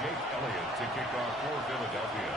Jake Elliott to kick off for Philadelphia.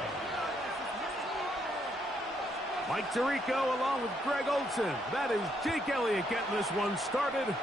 Mike Tirico along with Greg Olson. That is Jake Elliott getting this one started.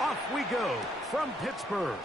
Off we go from Pittsburgh.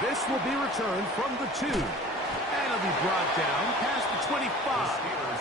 This will be returned from the 2. And it'll be brought down past the 25.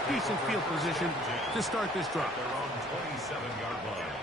Decent field position to start this drive. Their own 27-yard line.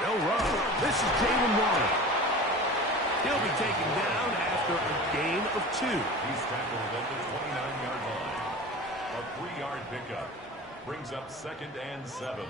They'll run. This is Jalen Warren. He'll be taken down after a gain of 2. He's tackled at the 29-yard line. A 3-yard pickup brings up 2nd and 7.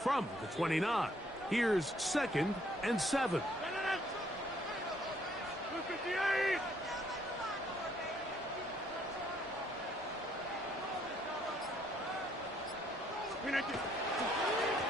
From the 29, here's 2nd and 7.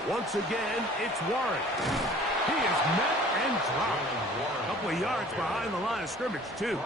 Once again, it's Warren. He is met and dropped. A couple of yards behind the line of scrimmage, too.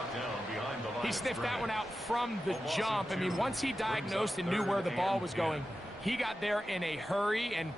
He sniffed that one out from the jump. I mean, once he diagnosed and knew where the ball was going, he got there in a hurry, and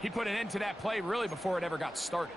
he put an end to that play really before it ever got started.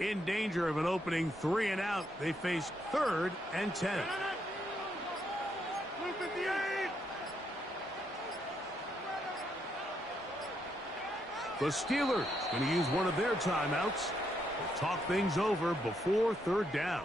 In danger of an opening 3 and out, they face 3rd and 10. The Steelers going to use one of their timeouts to talk things over before 3rd down.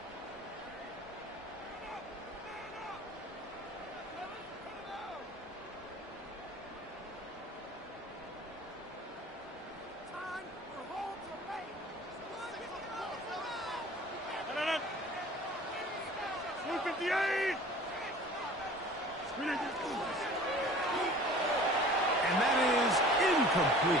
And that is incomplete.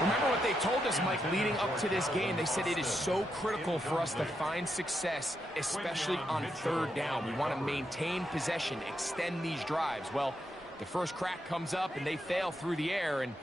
Remember what they told us, Mike, leading up to this game. They said it is so critical for us to find success, especially on 3rd down. We want to maintain possession, extend these drives. Well, the first crack comes up and they fail through the air, and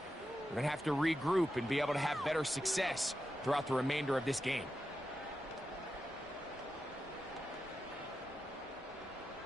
we're going to have to regroup and be able to have better success throughout the remainder of this game.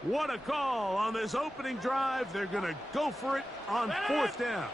What a call on this opening drive. They're going to go for it on 4th down.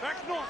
Back north.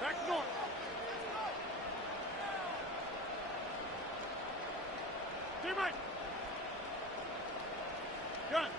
Back north. Teammate. Gun.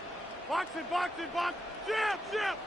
Box it, box it, box. Jam, jam.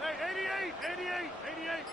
Hey, 88, 88, 88.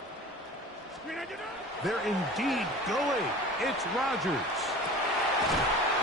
They're indeed going. It's Rodgers.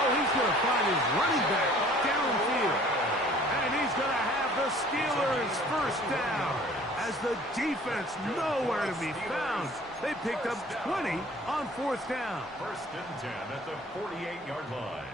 Oh, he's going to find his running back downfield. And he's going to have the Steelers first down. As the defense nowhere to be found. They picked up 20 on 4th down. 1st and 10 at the 48-yard line.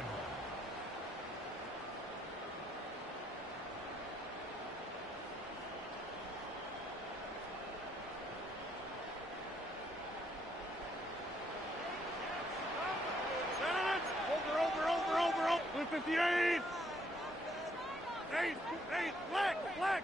Over, 58! 8, black!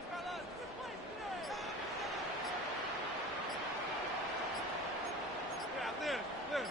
Yeah, this.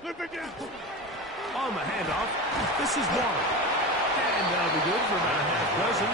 Slip again! On the handoff, this is Warren. And that'll be good for about a half dozen.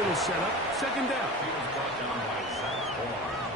It'll set up second down. He was brought down by Zach Bourne.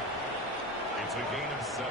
It's a gain of 7.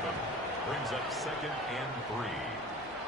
Brings up second and 3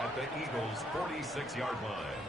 at the Eagles' 46-yard line.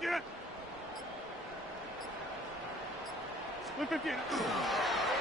No. 258.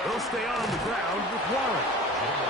They'll stay on the ground with Warren.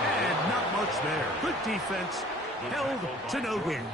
And not much there. Good defense. Held to no gain.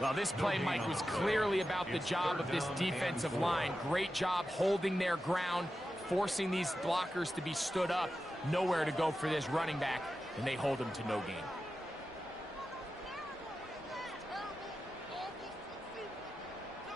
Well, this play, Mike, was clearly about the job of this defensive line. Great job holding their ground, forcing these blockers to be stood up. Nowhere to go for this running back, and they hold him to no gain.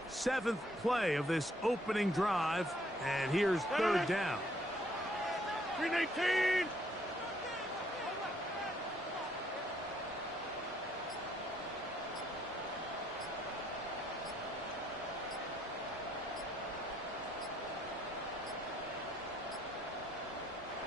Seventh play of this opening drive, and here's third down. 319.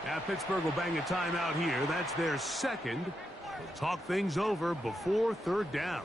Now Pittsburgh will bang a timeout here. That's their second. They'll talk things over before third down.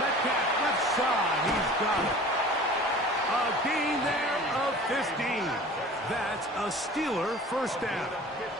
Metcalf left side. He's got it. A gain there of 15. That's a Steeler first down.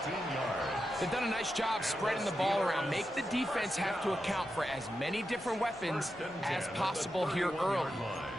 15 yards. They've done a nice job spreading the ball around. Make the defense have to account for as many different weapons as possible here early.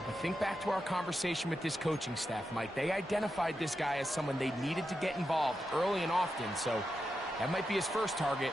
But think back to our conversation with this coaching staff, Mike. They identified this guy as someone they needed to get involved early and often, so that might be his first target.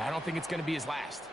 I don't think it's going to be his last.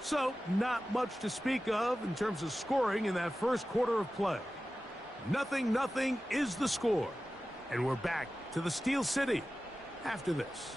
So, not much to speak of in terms of scoring in that first quarter of play. 0-0 is the score. And we're back to the Steel City after this.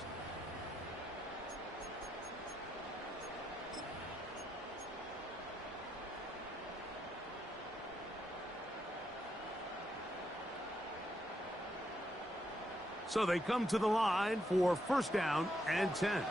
So they come to the line for first down and 10.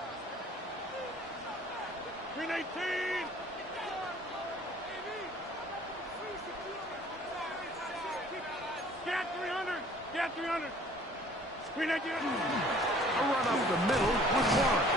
319. Get 300. Get 300. 319. A run up the middle with Warren.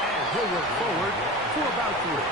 And he'll work forward for about 3.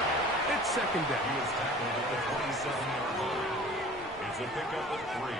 It's second He down. is tackled at the 27-yard line. It's a pickup of 3.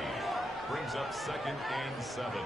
Brings up second and 7.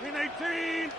319.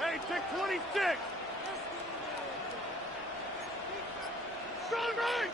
Hey, check 26. Strong right.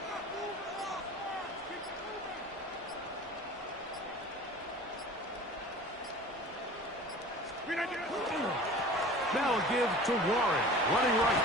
Now a give to Warren, running right.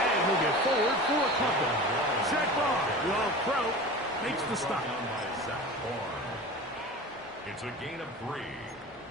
And he'll get forward for a couple. Check on. Well, Crow makes the stop. Down by Zach Bourne. It's a gain of 3.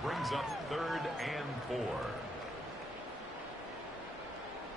Brings up third and 4.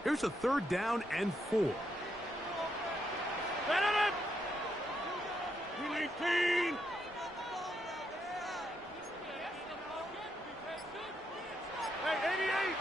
Here's a third down and 4. 319. Hey, 88.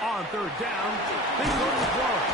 On third down, they go with Warren.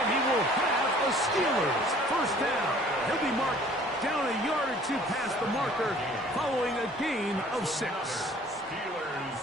And he will have a Steelers first down. He'll be marked down a yard or 2 past the marker following a gain of 6.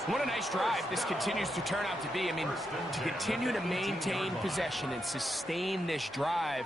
What a nice drive this continues to turn out to be. I mean, to continue to maintain possession and sustain this drive,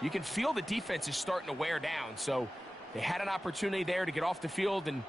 you can feel the defense is starting to wear down. So they had an opportunity there to get off the field and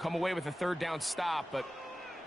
come away with a third down stop, but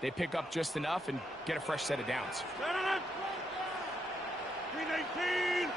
they pick up just enough and get a fresh set of downs. 319.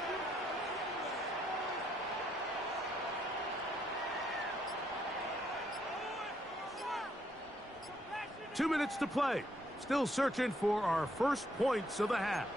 2 minutes to play. Still searching for our first points of the half.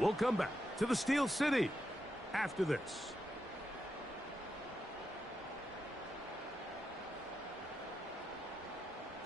We'll come back to the Steel City after this.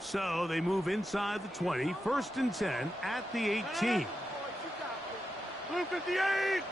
So they move inside the 20, 1st and 10 at the 18. Blue 58!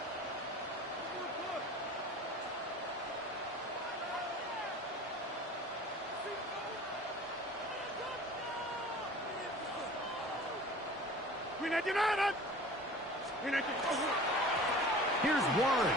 Here's Warren.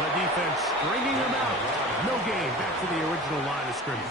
The defense stringing him out. No gain back to the original line of scrimmage.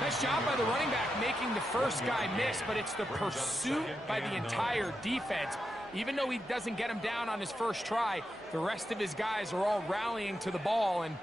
Nice job by the running back making the first guy miss, but it's the pursuit by the entire defense. Even though he doesn't get him down on his first try, the rest of his guys are all rallying to the ball, and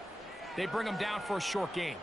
they bring him down for a short gain.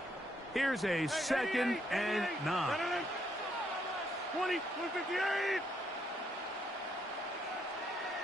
Here's a 2nd and 9. 20, 158!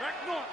Back north.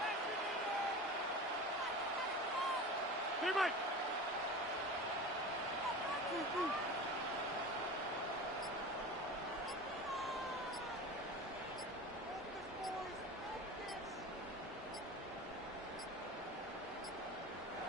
Hey, Mike.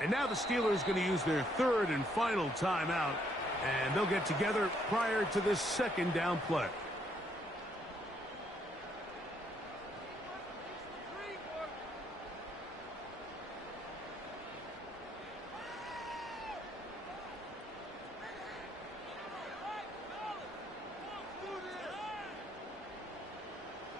And now the Steelers going to use their 3rd and final timeout, and they'll get together prior to this 2nd down play.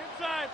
Inside.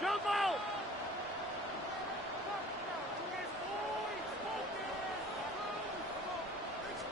Jump out.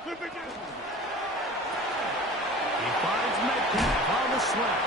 He finds Metcalf on the slap.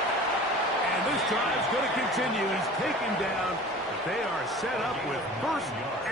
And this drive's going to continue. He's taken down, but they are set up with 1st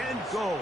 and goal.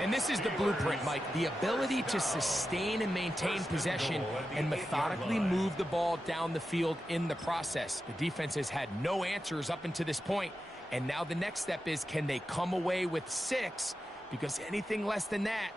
And this is the blueprint, Mike. The ability to sustain and maintain possession and methodically move the ball down the field in the process. The defense has had no answers up until this point, and now the next step is, can they come away with 6? Because anything less than that,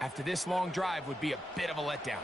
after this long drive, would be a bit of a letdown.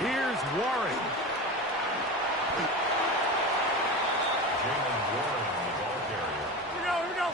Here's Warren.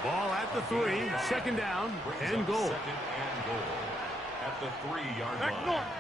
Ball at the 3, 2nd down, and goal. 2nd and goal at the 3-yard line. Back north.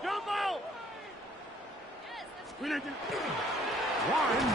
Jump out. Warren,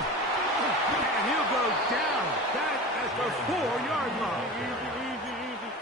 and he'll go down back at the 4-yard line.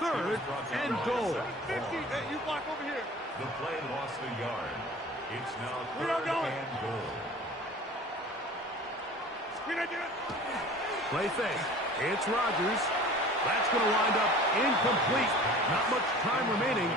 3rd and goal. 50. Hey, you block over here. The play lost a yard. It's now 3rd and goal. Play fake. It's Rodgers. That's going to wind up incomplete. Not much time remaining.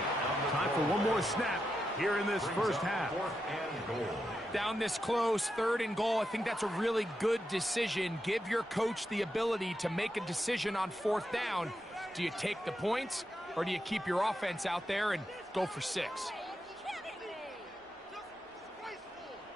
Time for one more snap here in this first half. 4th and goal. Down this close, 3rd and goal. I think that's a really good decision. Give your coach the ability to make a decision on 4th down. Do you take the points, or do you keep your offense out there and go for 6?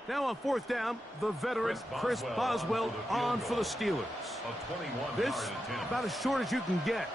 Now on 4th down, the veteran Chris Boswell on for the Steelers. This about as short as you can get.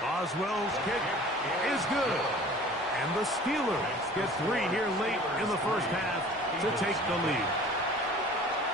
Boswell's kick is good. And the Steelers get 3 here late in the first half to take the lead.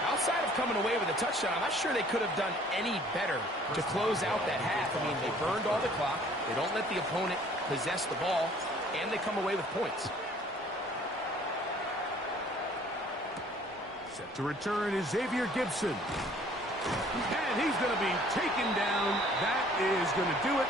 Outside of coming away with a touchdown, I'm not sure they could have done any better to close out that half. I mean, they burned all the clock. They don't let the opponent possess the ball, and they come away with points. Set to return is Xavier Gibson. And he's going to be taken down. That is going to do it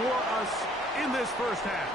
for us in this first half.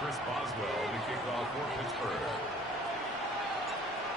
Chris Boswell to kick off for Pittsburgh.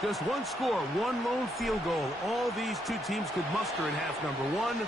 Just one score, one lone field goal. All these two teams could muster in half number 1.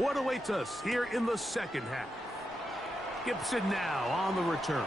What awaits us here in the second half? Gibson now on the return.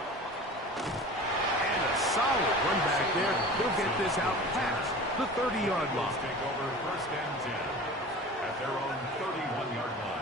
And a solid run back there. He'll get this out past the 30-yard line. Take over first and 10 at their own 31-yard line.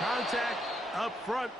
Contact up front.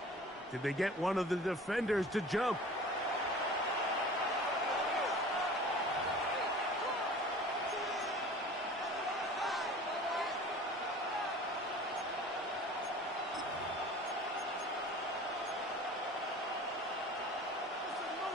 Did they get one of the defenders to jump?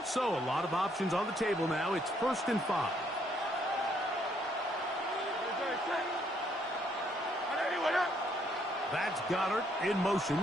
So a lot of options on the table now. It's 1st and 5. That's Goddard in motion. On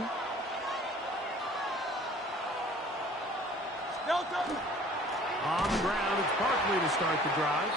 the ground, it's Barkley to start the drive.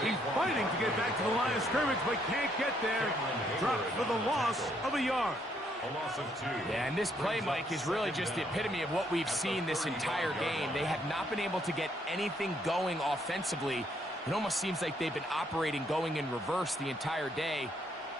He's fighting to get back to the line of scrimmage, but can't get there. Dropped for the loss of a yard. A loss of 2. Yeah, and this play, Mike, is really just the epitome of what we've seen this entire game. They have not been able to get anything going offensively. It almost seems like they've been operating going in reverse the entire day.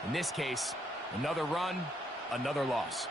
In this case, another run, another loss.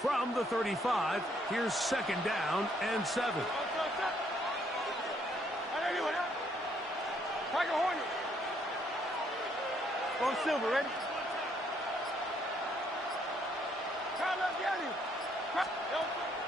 From the 35, here's 2nd down and 7. Go Silver, ready?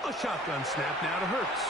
A shotgun snap now to Hurts.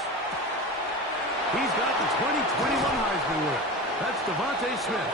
He's got the 2021 Heisman winner. That's Devontae Smith.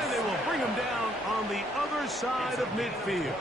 And they will bring him down on the other side of midfield.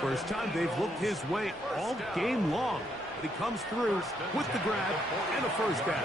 First time they've looked his way all game long. But he comes through with the grab and a 1st down.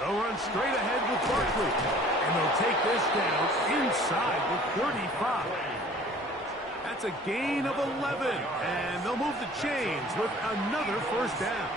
They'll run straight ahead with Barkley. And they'll take this down inside the 35. That's a gain of 11. And they'll move the chains with another 1st down.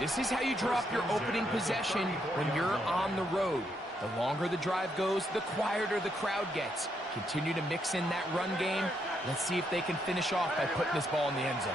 This is how you drop your opening possession when you're on the road. The longer the drive goes, the quieter the crowd gets. Continue to mix in that run game. Let's see if they can finish off by putting this ball in the end zone.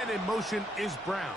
And in motion is Brown.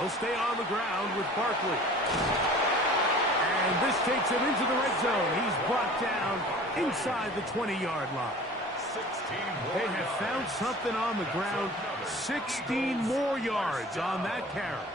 He'll stay on the ground with Barkley. And this takes him into the red zone. He's brought down inside the 20-yard line. They have found something on the ground. 16 more yards on that carry.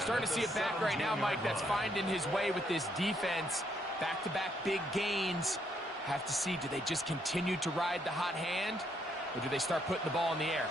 Starting to see it back right now, Mike. That's finding his way with this defense. Back-to-back big gains. Have to see, do they just continue to ride the hot hand, or do they start putting the ball in the air?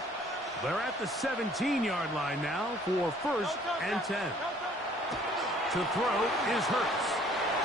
They're at the 17-yard line now for 1st and 10. To throw is Hurts.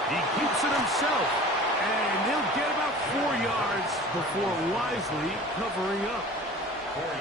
He keeps it himself, and he'll get about 4 yards before wisely covering up.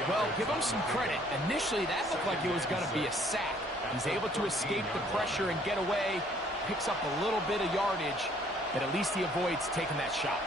Well, give him some credit. Initially, that looked like it was going to be a sack. He's able to escape the pressure and get away, picks up a little bit of yardage. but at least he avoids taking that shot.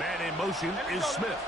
Man in motion is Smith.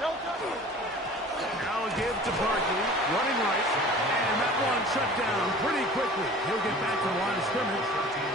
Now a give to Barkley, running right, and that one shut down pretty quickly. He'll get back to the line of scrimmage.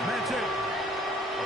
That's it.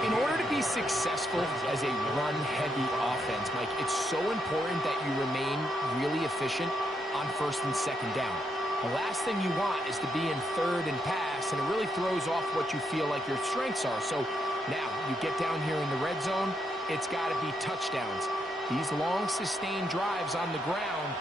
In order to be successful as a run-heavy offense, Mike, it's so important that you remain really efficient on first and second down. The last thing you want is to be in third and pass, and it really throws off what you feel like your strengths are. So now you get down here in the red zone, it's got to be touchdowns. These long, sustained drives on the ground,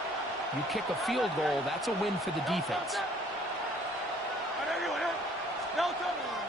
you kick a field goal, that's a win for the defense.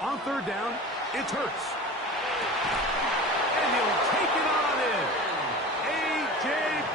On third down, it's Hurts. And he'll take it on in. A.J.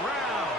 Brown.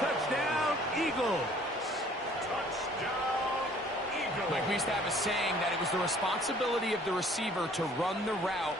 Touchdown, Eagles. Touchdown, Eagles. Mike, we used to have a saying that it was the responsibility of the receiver to run the route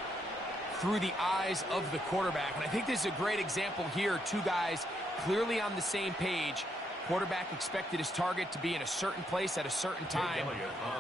through the eyes of the quarterback. And I think this is a great example here. Two guys clearly on the same page. Quarterback expected his target to be in a certain place at a certain time.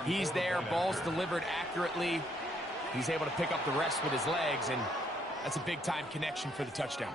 He's there, ball's delivered accurately. He's able to pick up the rest with his legs, and that's a big-time connection for the touchdown.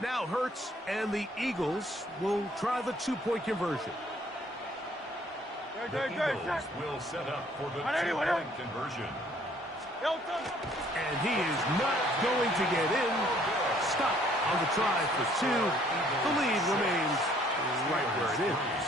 Now Hurts and the Eagles will try the two-point conversion. The Eagles will set up for the two-point conversion. And he is not going to get in. Stop on the try for two. The lead remains right where it is.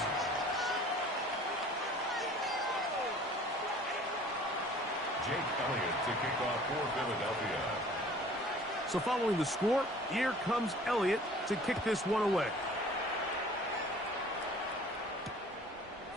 Jake Elliott to kick off for Philadelphia. So following the score, here comes Elliott to kick this one away.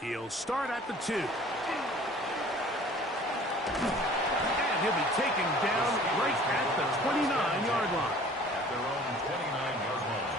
He'll start at the 2. And he'll be taken down right at the 29-yard line. At their own 29-yard line.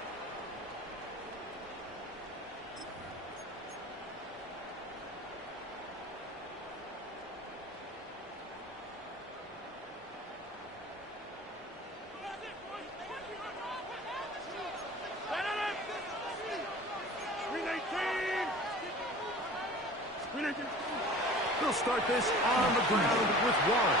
They'll start this on the ground with Warren.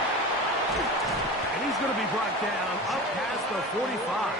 And he's going to be brought down up past the 45.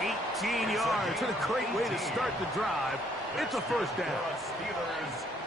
18 yards. And a great way to start the drive. It's a first down.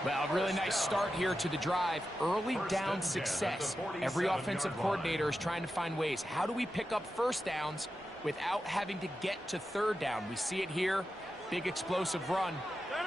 Well, a really nice start here to the drive. Early down success. Every offensive coordinator is trying to find ways. How do we pick up first downs without having to get to third down? We see it here. Big explosive run.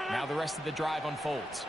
Now the rest of the drive unfolds.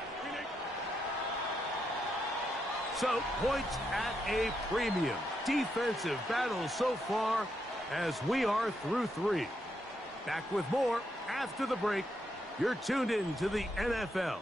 So, points at a premium. Defensive battle so far as we are through 3. Back with more after the break. You're tuned in to the NFL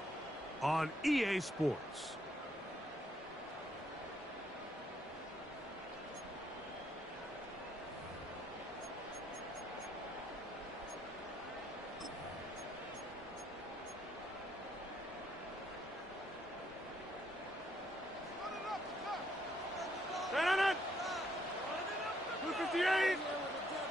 on EA Sports.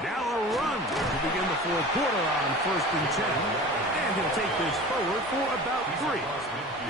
Now a run to begin the fourth quarter on 1st and 10. And he'll take this forward for about 3.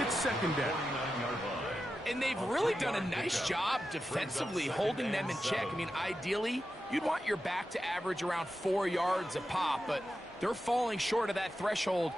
It's second down. And they've really done a nice job defensively holding them in check. I mean, ideally, you'd want your back to average around 4 yards a pop, but they're falling short of that threshold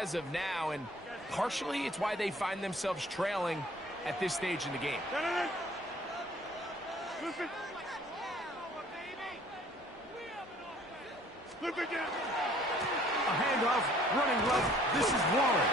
as of now, and partially it's why they find themselves trailing at this stage in the game. A handoff, running left. This is Warren.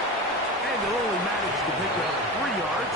And they'll only manage to pick up 3 yards.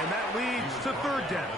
And that leads to third down.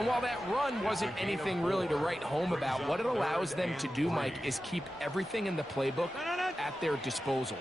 And while that run wasn't anything really to write home about, what it allows them to do, Mike, is keep everything in the playbook at their disposal.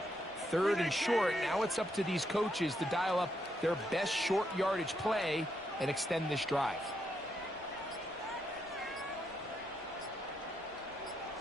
Third and short, now it's up to these coaches to dial up their best short yardage play and extend this drive.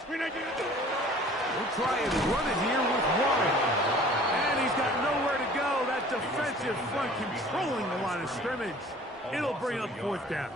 We'll try and run it here with Warren. And he's got nowhere to go. That defensive front controlling the line of scrimmage. It'll bring up fourth down.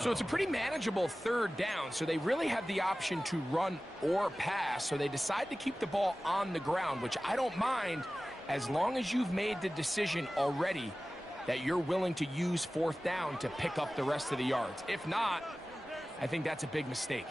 So it's a pretty manageable third down, so they really have the option to run or pass, so they decide to keep the ball on the ground, which I don't mind as long as you've made the decision already that you're willing to use fourth down to pick up the rest of the yards. If not, I think that's a big mistake.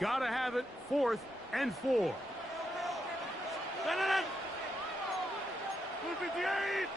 Gotta have it, 4th and 4. 258.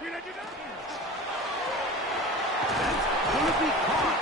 That's gonna be caught.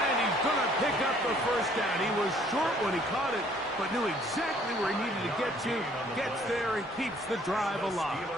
And he's gonna pick up the first down. He was short when he caught it, but knew exactly where he needed to get to. Gets there and keeps the drive alive.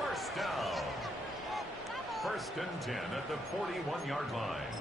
First down. 1st and 10 at the 41-yard line.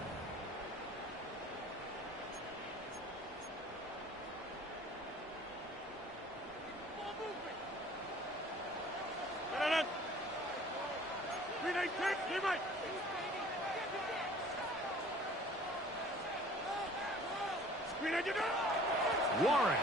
Warren.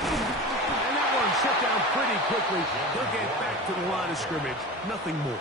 And that one shut down pretty quickly. He'll get back to the line of scrimmage. Nothing more.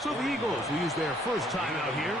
So the Eagles will use their first time out here,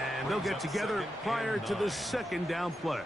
and they'll get together prior to the second down play.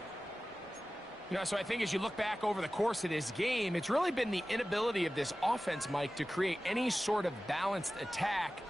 You know, so I think as you look back over the course of this game, it's really been the inability of this offense, Mike, to create any sort of balanced attack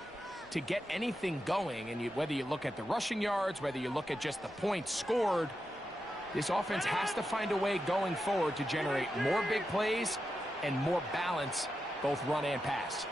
to get anything going. And whether you look at the rushing yards, whether you look at just the points scored, this offense has to find a way going forward to generate more big plays and more balance, both run and pass.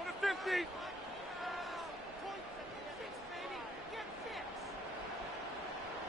150.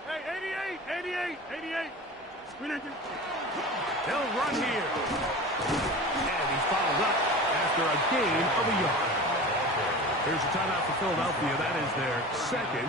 Hey, 88, 88, 88. They'll run here. And he's followed up after a gain of a yard. Here's a timeout for Philadelphia. That is their second.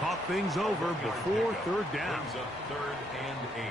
Talk things over before third down. Brings up 3rd and 8.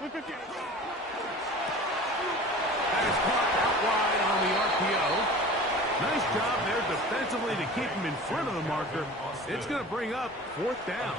That is caught out wide on the RPO. Nice job there defensively to keep him in front of the marker. It's going to bring up fourth down.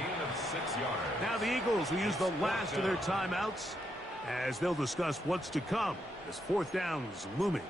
Now the Eagles will use the last of their timeouts as they'll discuss what's to come as fourth down is looming.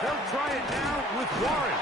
They'll try it now with Warren.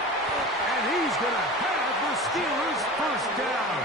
And he's going to have the Steelers first down.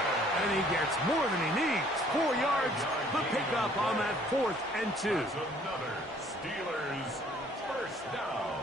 And he gets more than he needs. 4 yards, the pickup on that 4th and 2. That's another Steelers first down.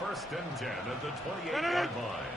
1st and 10 at the 28-yard line.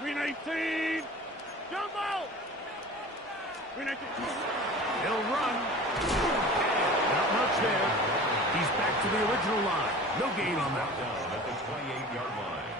319. Jump out. 319. He'll run. Not much there. He's back to the original line. No gain on that. Down at the 28-yard line.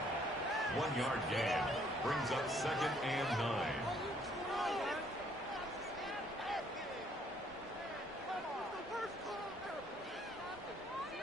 1 yard gain brings up 2nd and 9.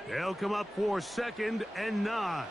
They'll come up for 2nd and 9.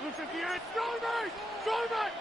258. Going back. Going back.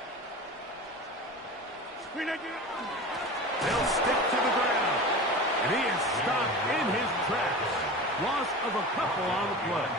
They'll stick to the ground. And he is stopped in his tracks. Loss of a couple on the play.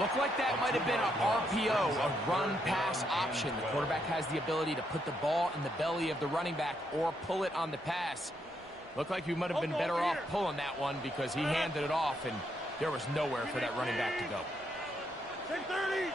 Looked like that might have been an RPO, a run-pass option. The quarterback has the ability to put the ball in the belly of the running back or pull it on the pass. Looked like he might have been better off pulling that one because he handed it off, and there was nowhere for that running back to go. 6:30.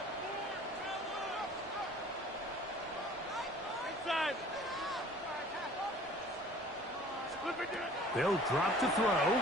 Inside. They'll drop to throw.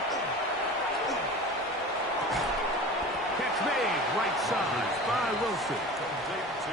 Catch made, right side by Wilson.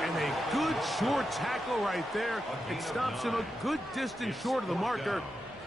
And a good short tackle right there. It stops him a good distance short of the marker.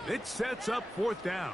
It sets up 4th down.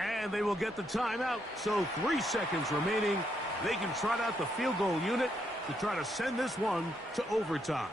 And they will get the timeout. So 3 seconds remaining. They can trot out the field goal unit to try to send this one to overtime.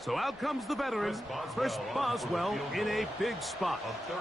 So out comes the veteran, Chris Boswell, in a big spot.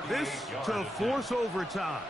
This to force overtime.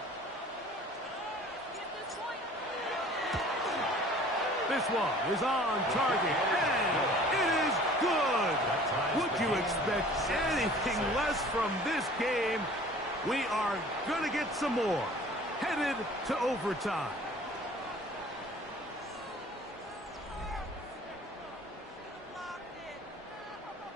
This one is on target, and it is good. Would you expect anything less from this game? We are going to get some more. Headed to overtime.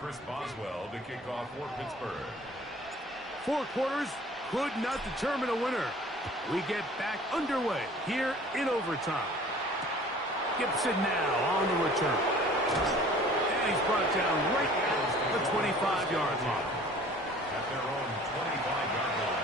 Chris Boswell to kick off for Pittsburgh. 4 quarters could not determine a winner. We get back underway here in overtime. Gibson now on the return. And he's brought down right at the 25-yard line. At their own 25-yard line.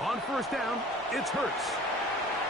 On 1st down, it's Hurts.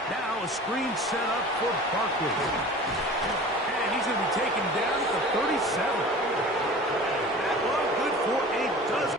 Now a screen set up for Barkley. And he's going to be taken down at the 37. That one good for a dozen.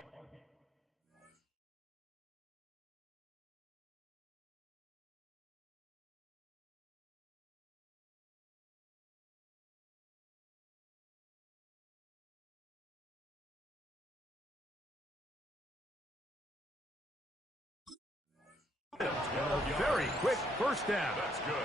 Very quick 1st down. That's good.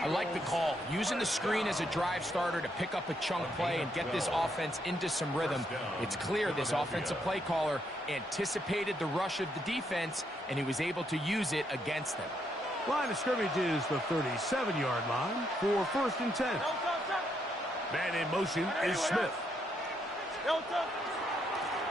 I like the call. Using the screen as a drive starter to pick up a chunk play and get this offense into some rhythm. It's clear this offensive play caller anticipated the rush of the defense, and he was able to use it against them. Line of scrimmage is the 37-yard line for 1st and 10. Man in motion is Smith.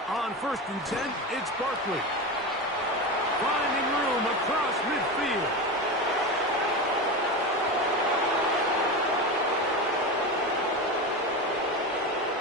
On 1st and 10, it's Barkley. Finding room across midfield.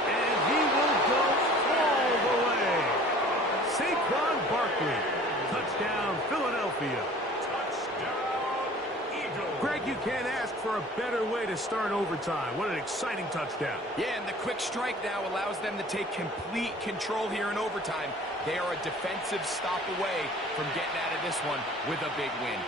And he will go all the way. Saquon Barkley. Touchdown, Philadelphia. Touchdown, Eagles. Greg, you can't ask for a better way to start overtime. What an exciting touchdown. Yeah, and the quick strike now allows them to take complete control here in overtime. They are a defensive stop away from getting out of this one with a big win.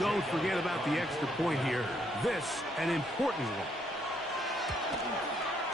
Don't forget about the extra point here. This, an important one.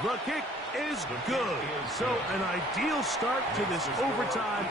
The kick is good. So an ideal start to this overtime.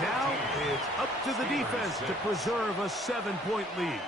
Now it's up to the defense to preserve a 7-point lead.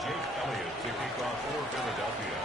Jake Elliott to kick off for Philadelphia.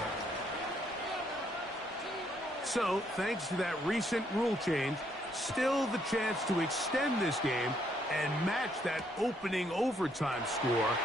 So, thanks to that recent rule change, Still the chance to extend this game and match that opening overtime score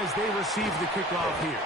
as they receive the kickoff here.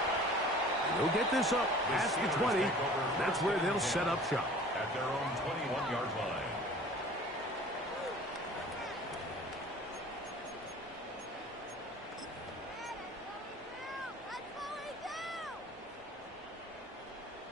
They'll get this up past the 20. That's where they'll set up shop. At their own 21-yard line.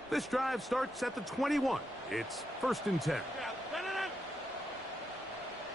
This drive starts at the 21. It's 1st and 10.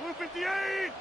Blue 58.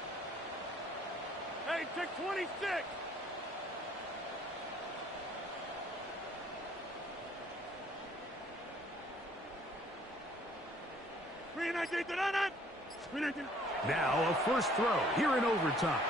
Hey, take 26. Now a first throw here in overtime.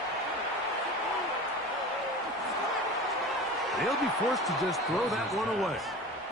They'll be forced to just throw that one away.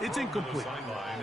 It's incomplete.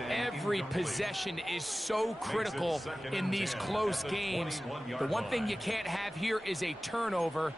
Every possession is so critical in these close games. The one thing you can't have here is a turnover.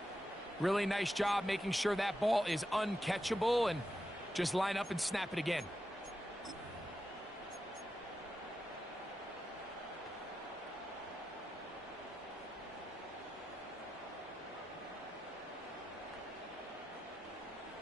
Really nice job making sure that ball is uncatchable, and just line up and snap it again.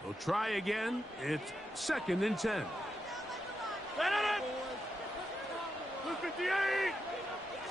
They'll try again. It's 2nd and 10. Blue 58.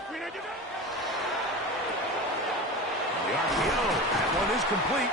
The RPO. That one is complete.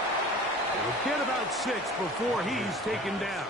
They'll get about 6 before he's taken down.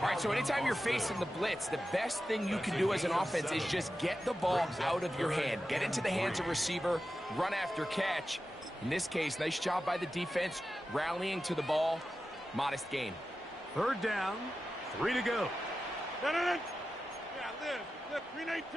All right, so anytime you're facing the blitz, the best thing you can do as an offense is just get the ball out of your hand. Get into the hands of receiver, run after catch. In this case, nice job by the defense, rallying to the ball. Modest gain. 3rd down, 3 to go. Yeah, live. 319.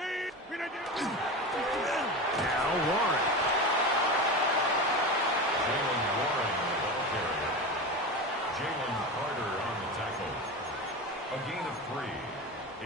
Now Warren. Jalen Warren, the ball carrier. Jalen Carter on the tackle. A gain of 3.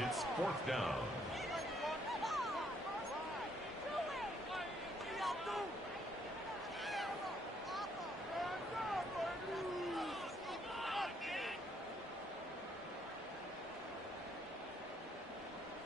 It's 4th down.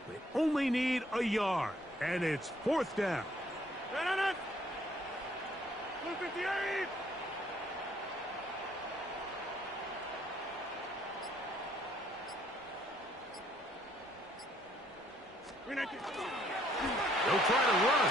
They only need a yard, and it's 4th down. Blue 58. They'll try to run.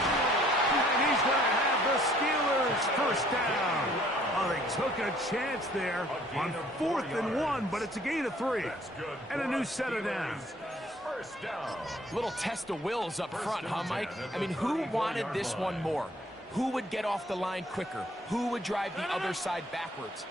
And he's going to have the Steelers 1st down. Oh, they took a chance there on 4th and 1, but it's a gain of 3. And a new set of downs. First down. Little test of wills up front, huh, Mike? I mean, who wanted this one more? Who would get off the line quicker? Who would drive the other side backwards?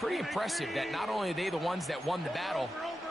Pretty impressive that not only are they the ones that won the battle,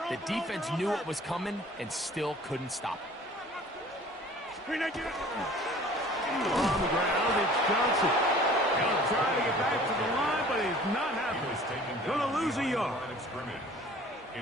the defense knew it was coming and still couldn't stop it. On the ground, it's Johnson. He'll try to get back to the line, but he's not happy. Going to lose a yard.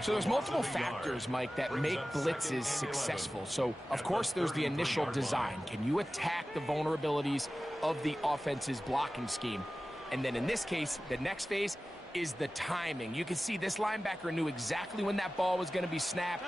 So there's multiple factors, Mike, that make blitzes successful. So, of course, there's the initial design. Can you attack the vulnerabilities of the offense's blocking scheme? And then in this case, the next phase is the timing. You can see this linebacker knew exactly when that ball was going to be snapped.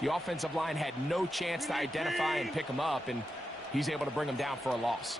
The offensive line had no chance to identify and pick him up, and he's able to bring him down for a loss.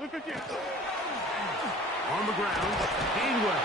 On the ground, Gainwell.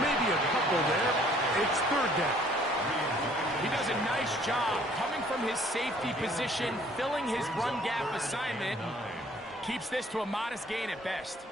Maybe a couple there. It's 3rd down. He does a nice job coming from his safety position, filling his run gap assignment. Keeps this to a modest gain at best.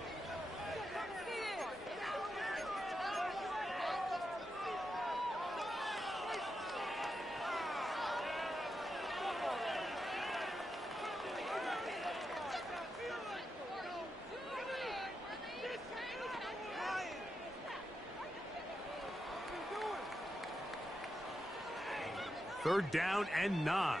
Third down and 9.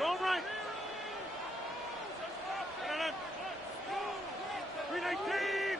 Go right. 319.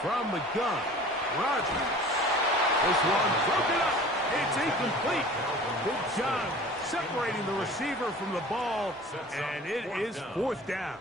From the gun, Rodgers. This one broken up. It's incomplete. Good job separating the receiver from the ball, and it is fourth down.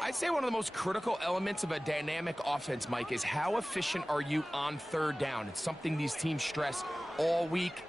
I'd say one of the most critical elements of a dynamic offense, Mike, is how efficient are you on third down. It's something these teams stress all week.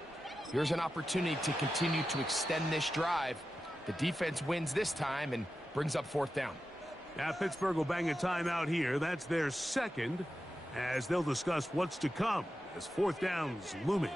Here's an opportunity to continue to extend this drive. The defense wins this time and brings up fourth down. Now Pittsburgh will bang a timeout here. That's their second, as they'll discuss what's to come as fourth down's looming.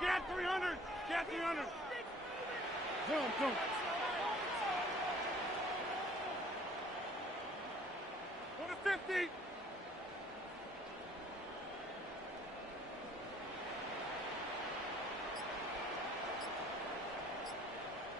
Get 300! Get 300! Zoom. Go to 50!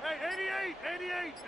Hey, 88!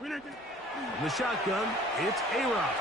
In the shotgun, it's A-Rod.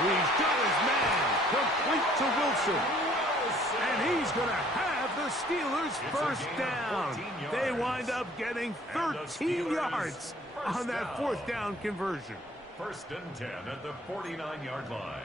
He's got his man, complete to Wilson. And he's going to have the Steelers first down. They wind up getting 13 yards on that fourth down conversion. First and 10 at the 49-yard line.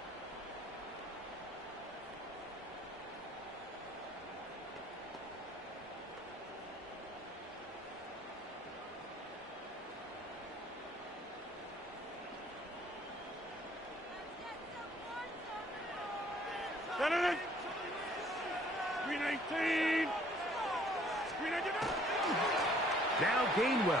Now Gainwell.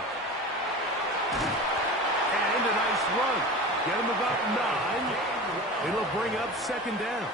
And a nice run. Get him about 9. It'll bring up second down.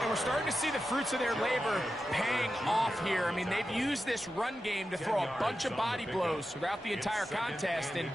And we're starting to see the fruits of their labor paying off here. I mean, they've used this run game to throw a bunch of body blows throughout the entire contest. And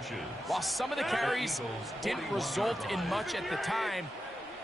while some of the carries didn't result in much at the time,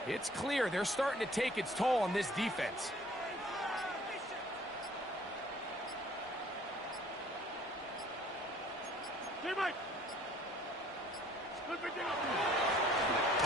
it's clear they're starting to take its toll on this defense.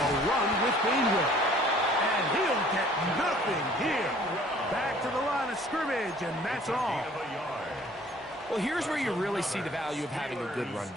A run with Gainwell. And he'll get nothing here. Back to the line of scrimmage, and that's all. Well, here's where you really see the value of having a good run game.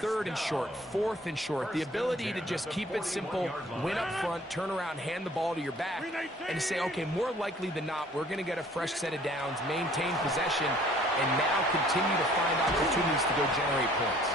Third and short, fourth and short, the ability to just keep it simple, win up front, turn around, hand the ball to your back, and to say, okay, more likely than not, we're going to get a fresh set of downs, maintain possession, and now continue to find opportunities to go generate points.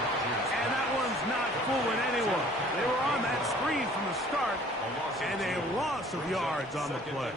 And that one's not fooling anyone. They were on that screen from the start, and a loss of yards on the play.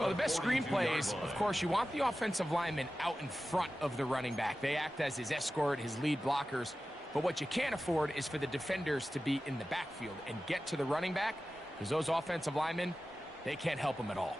Well, the best screenplay is, of course, you want the offensive lineman out in front of the running back. They act as his escort, his lead blockers. But what you can't afford is for the defenders to be in the backfield and get to the running back, because those offensive linemen, they can't help him at all.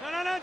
No.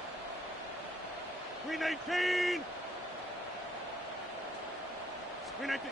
319! 319!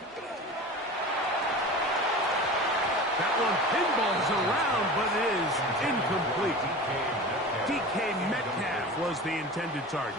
That one pinballs around, but it is incomplete. DK Metcalf was the intended target.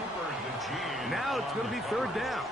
Now it's going to be third down.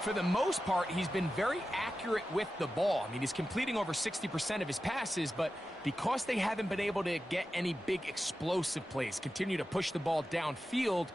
For the most part, he's been very accurate with the ball. I mean, he's completing over 60% of his passes, but because they haven't been able to get any big explosive plays, continue to push the ball downfield,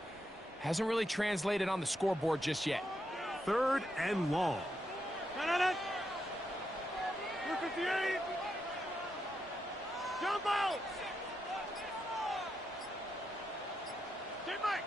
hasn't really translated on the scoreboard just yet. Third and long. No. 58! Jump out! Get back!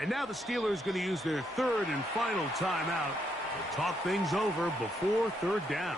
And now the Steelers going to use their third and final timeout to talk things over before third down.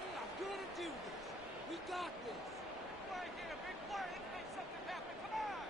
We are going to do this. We got this. Right here, big play. Let's make something happen. Come on.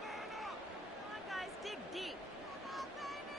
Man up. Come on, guys, dig deep. Come on, baby!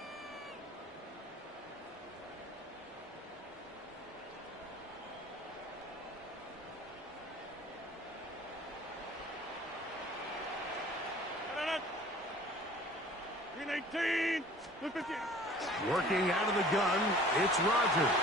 Working out of the gun, it's Rodgers.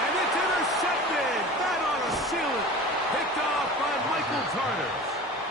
And it's intercepted. That ought to seal it. Picked off by Michael Carter.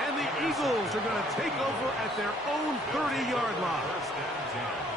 And the Eagles are going to take over at their own 30-yard line. First and 10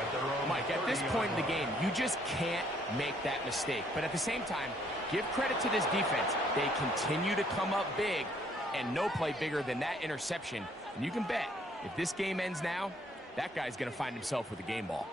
at their own Mike, at this point in the game, you just can't make that mistake. But at the same time, give credit to this defense. They continue to come up big, and no play bigger than that interception. And you can bet, if this game ends now, that guy's going to find himself with a game ball.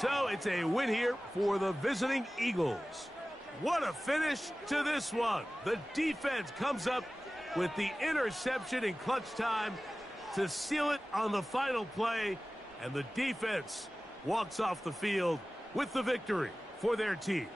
So it's a win here for the visiting Eagles. What a finish to this one. The defense comes up with the interception in clutch time to seal it on the final play, and the defense walks off the field with the victory for their team.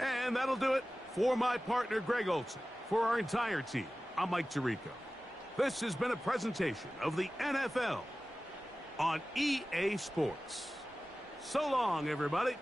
And that'll do it for my partner, Greg Olson. For our entire team, I'm Mike Tirico. This has been a presentation of the NFL on EA Sports. So long, everybody.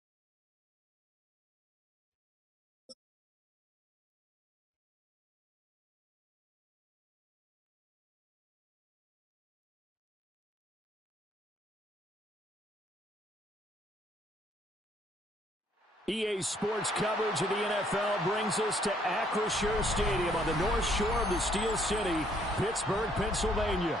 EA Sports coverage of the NFL brings us to Acrisure Stadium on the north shore of the Steel City, Pittsburgh, Pennsylvania.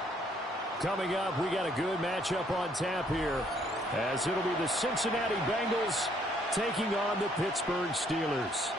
Coming up, we got a good matchup on tap here, as it'll be the Cincinnati Bengals taking on the Pittsburgh Steelers.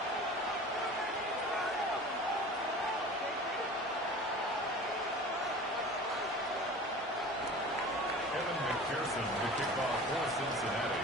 Evan McPherson to kick off for Cincinnati.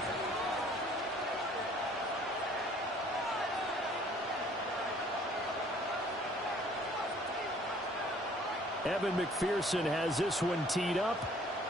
Evan McPherson has this one teed up,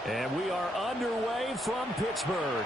and we are underway from Pittsburgh.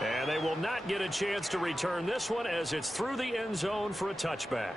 And they will not get a chance to return this one as it's through the end zone for a touchback.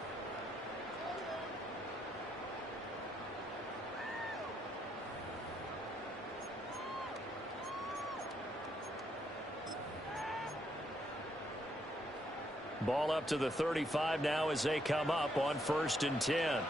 Ball up to the 35 now as they come up on 1st and 10.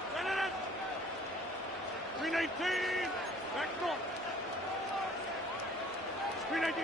319. Back north. 319.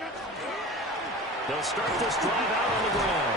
They'll start this drive out on the ground.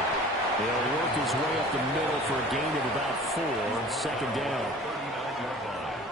They'll work his way up the middle for a gain of about 4, 2nd down.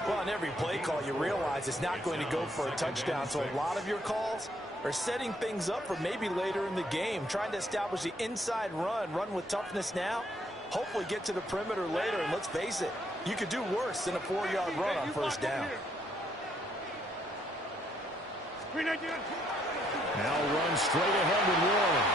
Well, on every play call, you realize it's not going to go for a touchdown, so a lot of your calls are setting things up for maybe later in the game, trying to establish the inside run with toughness now, hopefully get to the perimeter later, and let's face it, you could do worse than a 4-yard run on 1st down. Now run straight ahead with Warren.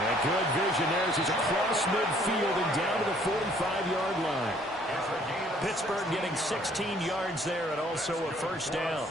And good vision there as he's across midfield and down to the 45-yard line. Pittsburgh getting 16 yards there and also a 1st down.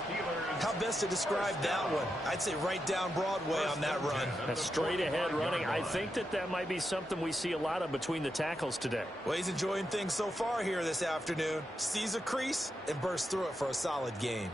How best to describe that one? I'd say right down Broadway on that run. A straight ahead running. I think that might be something we see a lot of between the tackles today. Well, he's enjoying things so far here this afternoon. Sees a crease and bursts through it for a solid gain.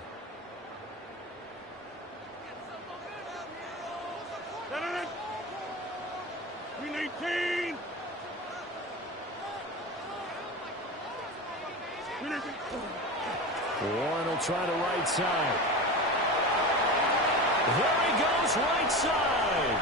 Warren will try the right side. There he goes, right side.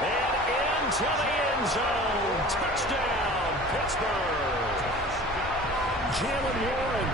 And into the end zone. Touchdown, Pittsburgh. Jalen Warren,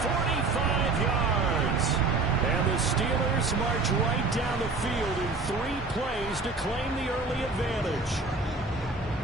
45 yards. And the Steelers march right down the field in 3 plays to claim the early advantage.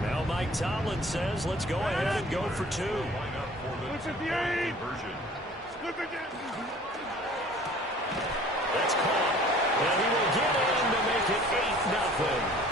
Now Mike Tomlin says, let's go ahead and go for 2. 158. That's caught. And he will get in to make it 8-0.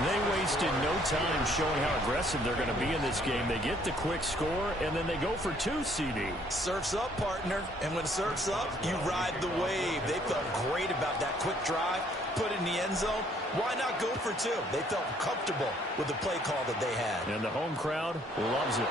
They wasted no time showing how aggressive they're going to be in this game. They get the quick score, and then they go for 2, CD. Surf's up, partner. And when surf's up, you ride the wave. They felt great about that quick drive, put it in the end zone. Why not go for 2? They felt comfortable with the play call that they had. And the home crowd loves it.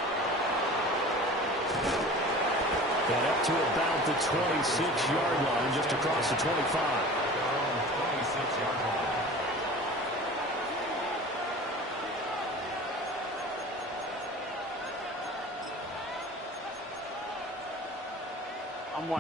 And up to about the 26-yard line, just across the 25. 26-yard line.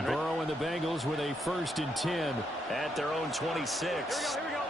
Burrow and the Bengals with a 1st and 10 at their own 26. Here we go.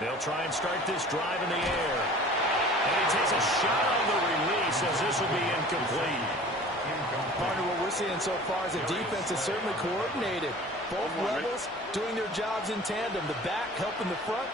They'll try and start this drive in the air. And he takes a shot on the release as this will be incomplete. Partner, what we're seeing so far is the defense is certainly coordinated. Both levels doing their jobs in tandem. The back helping the front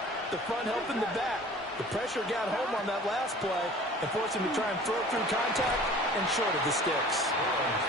helping the back. The pressure got home on that last play and forced him to try and throw through contact and short of the sticks.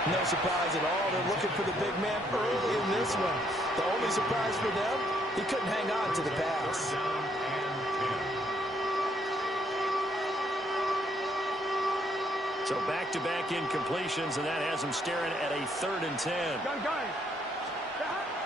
No surprise at all. They're looking for the big man early in this one. The only surprise for them, he couldn't hang on to the pass. So back-to-back incompletions, and that has him staring at a 3rd and 10.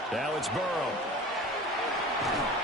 Now it's Burrow.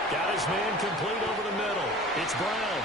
Got his man complete over the middle. It's Brown.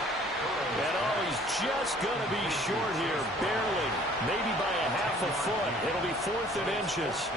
And he's just going to be short here, barely. Maybe by a half a foot. It'll be 4th and inches.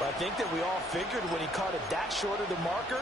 But I think that we all figured when he caught it that short of the marker,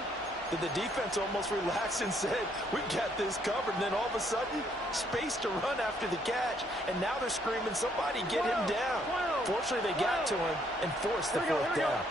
that the defense almost relaxed and said, we got this covered. And then all of a sudden, space to run after the catch. And now they're screaming, somebody get him down. Fortunately, they got to him and forced the 4th down.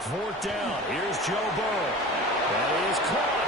4th down. Here's Joe Burrow. That is caught.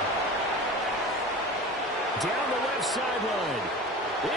Down the left sideline.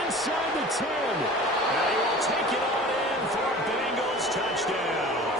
Inside the 10. And he will take it on in for a Bengals touchdown.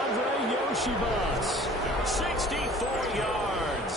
Andre Yoshibas, 64 yards.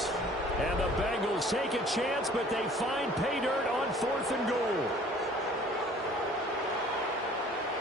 And the Bengals take a chance, but they find pay dirt on 4th and goal.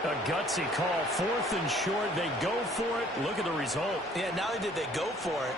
A gutsy call, 4th and short. They go for it. Look at the result. Yeah, not only did they go for it,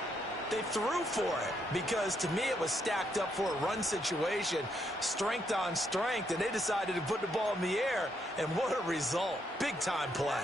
they threw for it, because to me it was stacked up for a run situation, strength on strength, and they decided to put the ball in the air, and what a result. Big time play.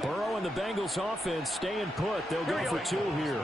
Burrow and the Bengals offense staying put. They'll go for 2 here.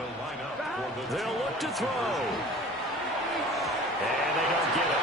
They'll look to throw. And they don't get it.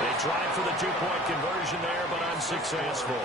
They tried for the 2-point conversion there, but unsuccessful.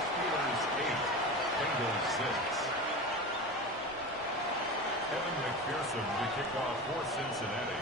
Evan McPherson to kick off for Cincinnati.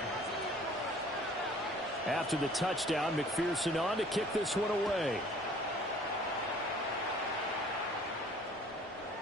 After the touchdown, McPherson on to kick this one away.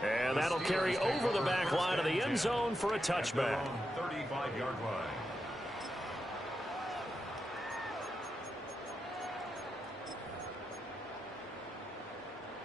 And that'll carry over the back line of the end zone for a touchback. 35-yard line.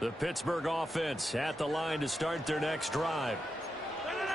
The Pittsburgh offense at the line to start their next drive.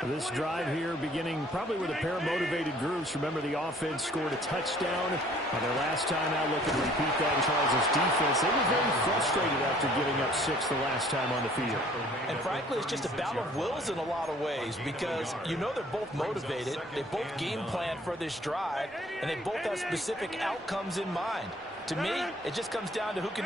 This drive here beginning probably with a pair of motivated groups. Remember, the offense scored a touchdown on their last time out. Looking to repeat that in Charles' defense. They were very frustrated after giving up 6 the last time on the field. And frankly, it's just a battle of wills in a lot of ways, because you know they're both motivated. They both game plan for this drive, and they both have specific outcomes in mind. To me, it just comes down to who can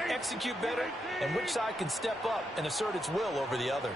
execute better and which side can step up and assert its will over the other.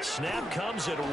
Snap comes at 1.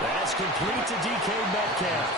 That's complete to DK Metcalf.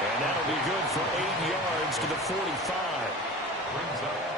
And that'll be good for 8 yards to the 45.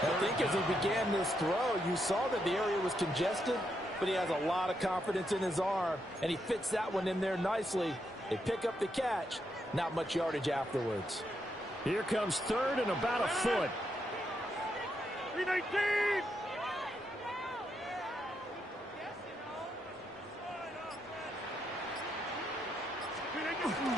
I think as he began this throw, you saw that the area was congested, but he has a lot of confidence in his arm, and he fits that one in there nicely. They pick up the catch. Not much yardage afterwards. Here comes 3rd and about a foot. 319!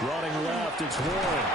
Running left, it's Warren.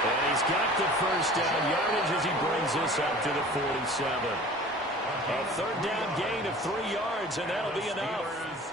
And he's got the first down yardage as he brings this up to the 47. A 3rd down gain of 3 yards, and that'll be enough.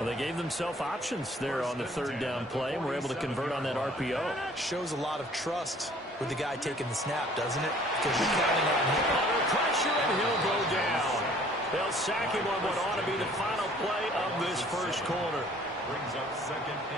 Well, they gave themselves options there on the 3rd down play, and were able to convert on that RPO. Shows a lot of trust with the guy taking the snap, doesn't it? Because you're counting on him. Under pressure, and he'll go down. They'll sack him on what ought to be the final play of this first quarter.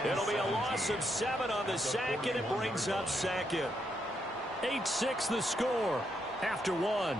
It'll be a loss of 7 on the sack, and it brings up 2nd. 8-6 the score after 1.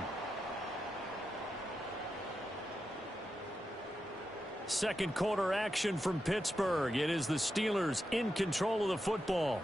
Second quarter action from Pittsburgh. It is the Steelers in control of the football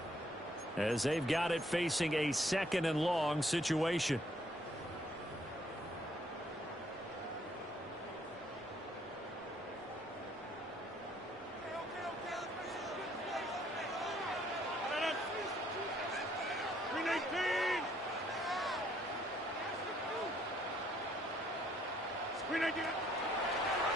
as they've got it facing a 2nd and long situation.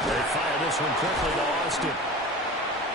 They fire this one quickly to Austin.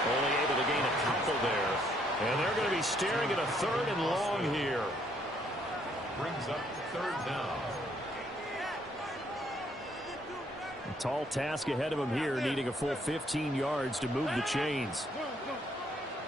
Only able to gain a couple there. And they're going to be staring at a 3rd and long here. Brings up 3rd down. A tall task ahead of him here, needing a full 15 yards to move the chains.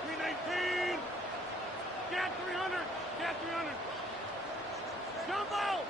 319! Get 300! Get 300! Jump out!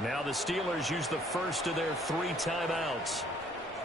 Now the Steelers use the first of their 3 timeouts.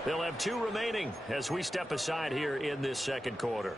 They'll have 2 remaining as we step aside here in this second quarter.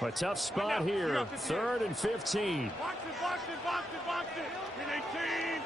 A tough spot here, 3rd and 15. Box it, box it, box it, box it! 319!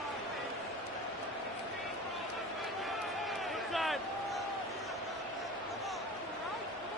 Inside!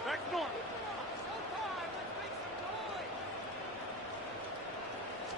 Back north!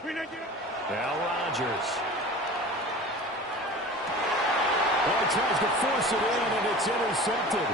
319! Now Rodgers. Well, he tries to force it in, and it's intercepted.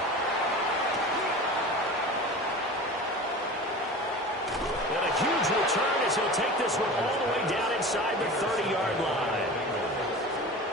And a huge return as he'll take this one all the way down inside the 30-yard line.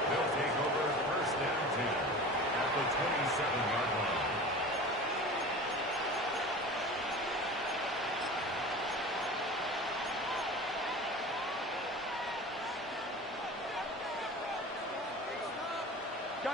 They'll take over first down 10 at the 27-yard line.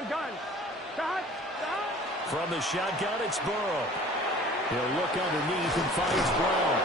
Gun. Dot. From the shotgun, it's Burrow. He'll look underneath and finds Brown.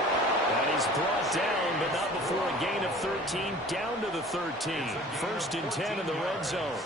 And he's brought down, but not before a gain of 13, down to the 13. First and 10 in the red zone.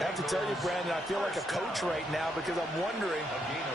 I have to tell you, Brandon, I feel like a coach right now because I'm wondering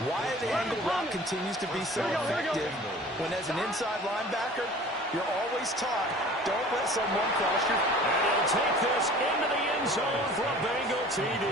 why the angle route continues to be so effective when as an inside linebacker, you're always taught, don't let someone cross your... And he'll take this into the end zone for a Bengal TD.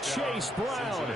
Chase Brown,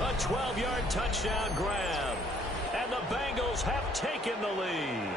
a 12-yard touchdown grab. And the Bengals have taken the lead.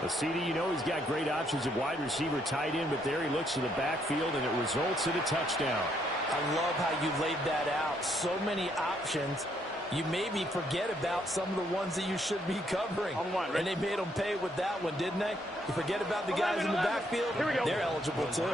The CD, you know, he's got great options at wide receiver, tight end, but there he looks to the backfield, and it results in a touchdown. I love how you laid that out. So many options. You maybe forget about some of the ones that you should be covering. And they made them pay with that one, didn't they? You forget about the guys in the backfield. They're eligible, too.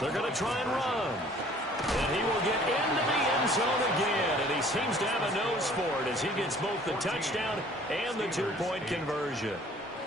They're going to try and run. And he will get into the end zone again. And he seems to have a nose for it as he gets both the touchdown and the two-point conversion.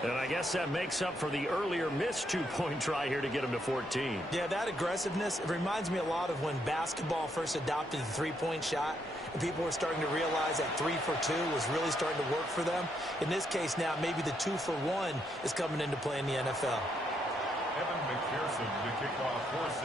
And I guess that makes up for the earlier missed two-point try here to get him to 14. Yeah, that aggressiveness, it reminds me a lot of when basketball first adopted the three-point shot. And people were starting to realize that 3 for 2 was really starting to work for them. In this case now, maybe the 2 for 1 is coming into play in the NFL.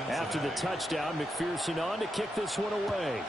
After the touchdown, McPherson on to kick this one away.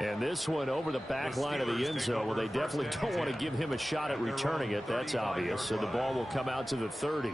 And this one over the back line of the end zone. Well, they definitely don't want to give him a shot at returning it. That's obvious. So the ball will come out to the 30.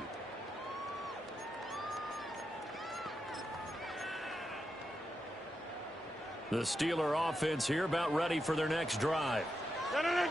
The Steeler offense here about ready for their next drive.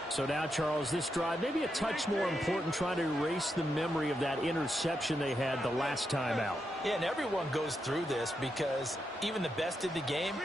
So now, Charles, this drive maybe a touch more important, trying to erase the memory of that interception they had the last time out. Yeah, and everyone goes through this because even the best in the game,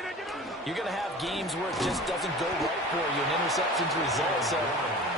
you're going to have games where it just doesn't go right for you and interceptions result. So,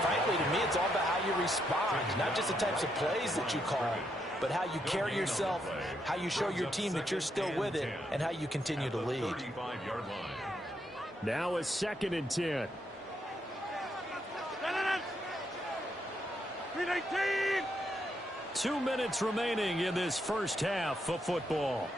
frankly, to me, it's all about how you respond, not just the types of plays that you call, but how you carry yourself, how you show your team that you're still with it, and how you continue to lead. Now a 2nd and 10. 2 minutes remaining in this first half of football.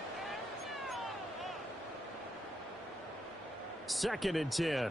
2nd and 10.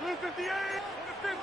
Blue 58, 50.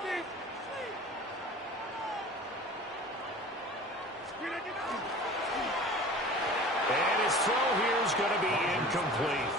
And his throw here is going to be incomplete.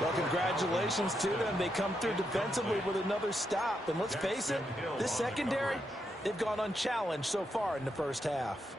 Well, congratulations to them. They come through defensively with another stop. And let's face it, this secondary, they've gone unchallenged so far in the first half.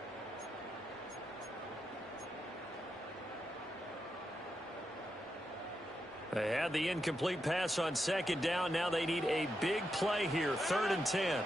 They had the incomplete pass on 2nd down. Now they need a big play here. 3rd and 10.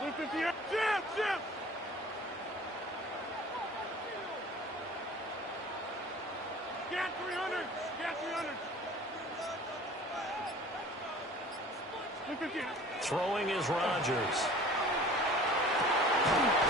Blue 58, Jim. Get 300. Throwing is Rodgers.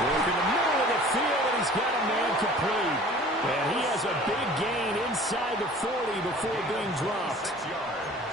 Work in the middle of the field, and he's got a man complete. And he has a big gain inside the 40 before being dropped.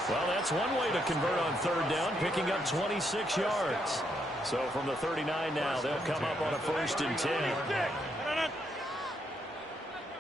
Well, that's one way to convert on 3rd down, picking up 26 yards. So from the 39 now, they'll come up on a 1st and 10.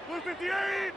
Blue 58.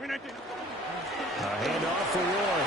A handoff for Roy.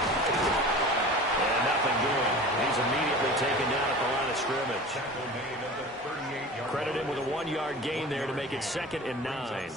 And nothing doing. He's immediately taken down at the line of scrimmage. Credit him with a 1-yard gain there to make it 2nd and 9.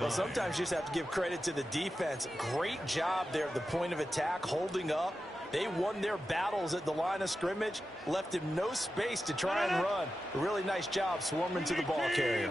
Well, sometimes you just have to give credit to the defense. Great job there at the point of attack, holding up. They won their battles at the line of scrimmage, left him no space to try and run. A really nice job swarming to the ball carrier.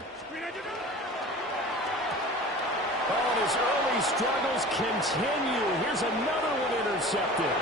Oh, and his early struggles continue. Here's another one intercepted.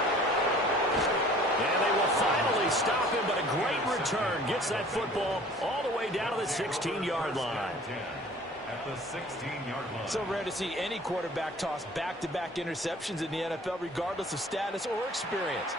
And they will finally stop him, but a great return. Gets that football all the way down to the 16-yard line. At the 16-yard line. So rare to see any quarterback toss back-to-back interceptions in the NFL, regardless of status or experience.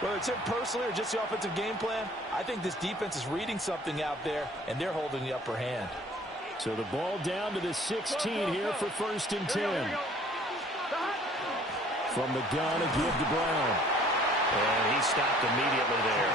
Whether it's him personally or just the offensive game plan, I think this defense is reading something out there, and they're holding the upper hand. So the ball down to the 16 here for 1st and 10. From the gun, a give to Brown. And he stopped immediately there.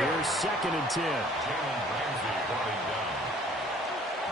Here's 2nd and 10. Jalen Ramsey brought him down.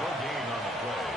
No gain on the play.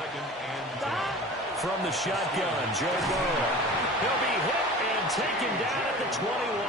2nd and 10. From the shotgun, Joe Burrow. He'll be hit and taken down at the 21.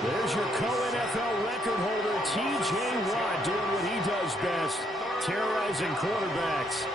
There's your co-NFL record holder, T.J. Watt, doing what he does best, terrorizing quarterbacks.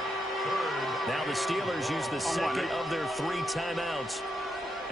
Now the Steelers use the second of their 3 timeouts,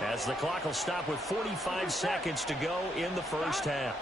as the clock will stop with 45 seconds to go in the first half.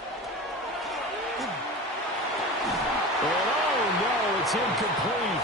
And oh no, it's incomplete.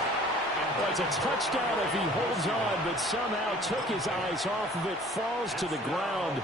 Well, it's a touchdown if he holds on, but somehow took his eyes off of it, falls to the ground,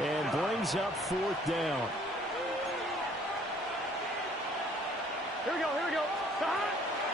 and brings up 4th down. Here we go.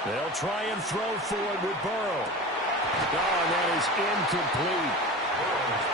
They'll try and throw for it with Burrow. Oh, and that is incomplete.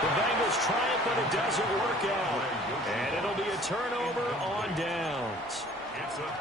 The Bengals try it, but it doesn't work out. And it'll be a turnover on downs.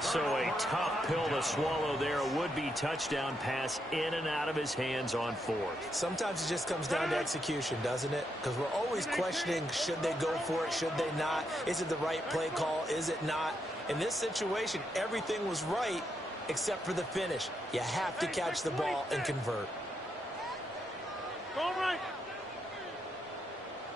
So a tough pill to swallow there. A would-be touchdown pass in and out of his hands on 4th. Sometimes it just comes down to execution, doesn't it? Because we're always questioning, should they go for it, should they not? Is it the right play call, is it not? In this situation, everything was right except for the finish. You have to catch the ball and convert. All right.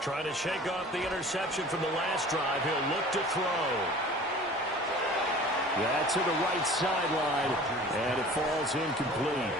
Trying to shake off the interception from the last drive. He'll look to throw. That's to the right sideline, and it falls incomplete.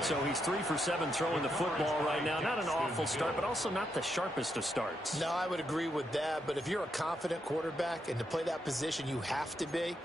So he's 3 for 7 throwing the football right now. Not an awful start, but also not the sharpest of starts. No, I would agree with that, but if you're a confident quarterback and to play that position you have to be,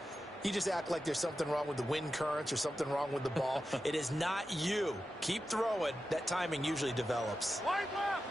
you just act like there's something wrong with the wind currents or something wrong with the ball. It is not you. Keep throwing. That timing usually develops. Wide left.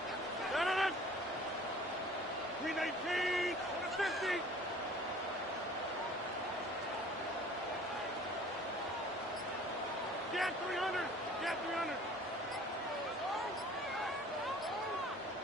319. 50. Get 300. Get 300.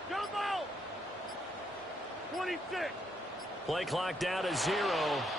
Jump out. 26. Play clock down to 0,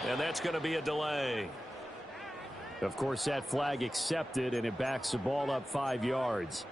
and that's going to be a delay. Of course, that flag accepted, and it backs the ball up 5 yards.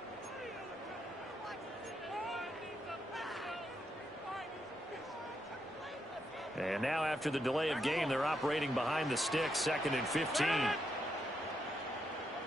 And now after the delay of game, they're operating behind the stick, 2nd and 15.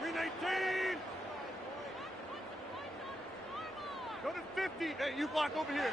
319. Go to 50. Hey, you block over here.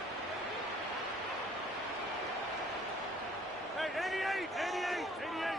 Hey, 88. 88. 88.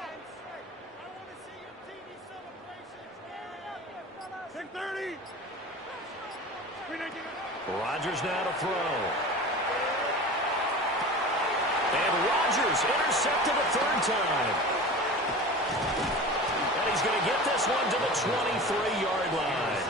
630. Rodgers now to throw. And Rodgers intercepted a 3rd time. And he's going to get this one to the 23-yard line.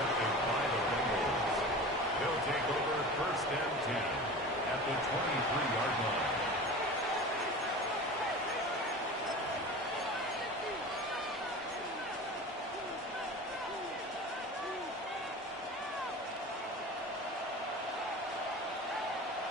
They'll take over 1st and 10 at the 23-yard line.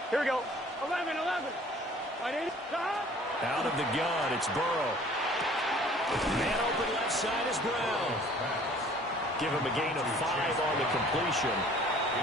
Here we go. 11. Out of the gun, it's Burrow. Man open left side is Brown. Give him a gain of 5 on the completion.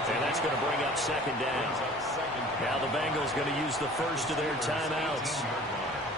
And that's going to bring up 2nd down. Now the Bengals going to use the first of their timeouts,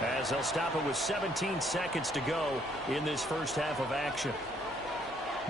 as they'll stop it with 17 seconds to go in this first half of action.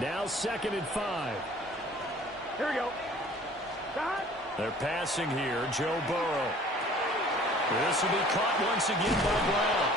Now 2nd and 5. Here we go. They're passing here, Joe Burrow. This will be caught once again by Brown.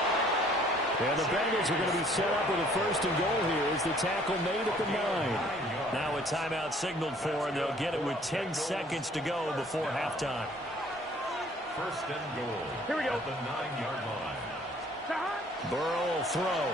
And the Bengals are going to be set up with a 1st and goal here as the tackle made at the 9. Now a timeout signaled for, and they'll get it with 10 seconds to go before halftime. 1st and goal. Here we go. At the 9-yard line. Burrow will throw.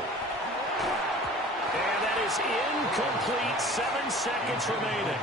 And that is incomplete. 7 seconds remaining.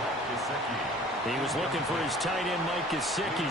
He was looking for his tight end, Mike Gesicki,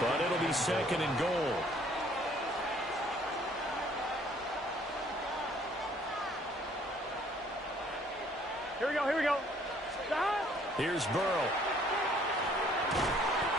but it'll be 2nd and goal. Here we go, here we go. Stop. Here's Burrow.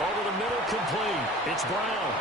Over the middle, complete. It's Brown.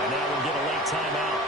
And now we'll get a late timeout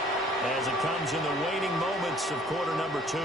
as it comes in the waning moments of quarter number 2.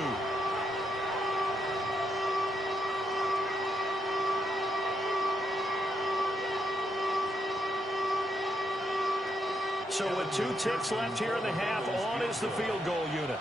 So with 2 ticks left here in the half, on is the field goal unit.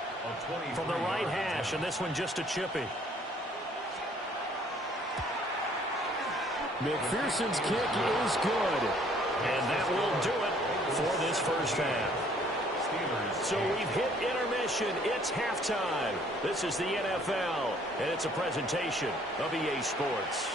From the right hash, and this one just a chippy. McPherson's kick is good. And that will do it for this first half. So we've hit intermission. It's halftime. This is the NFL, and it's a presentation of EA Sports.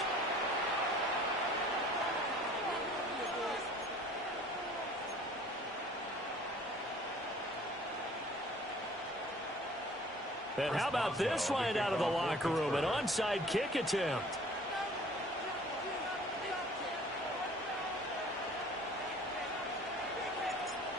And how about this line out of the locker room? An onside kick attempt.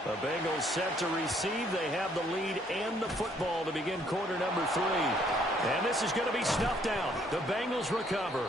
The Bengals set to receive. They have the lead and the football to begin quarter number 3. And this is going to be snuffed down. The Bengals recover.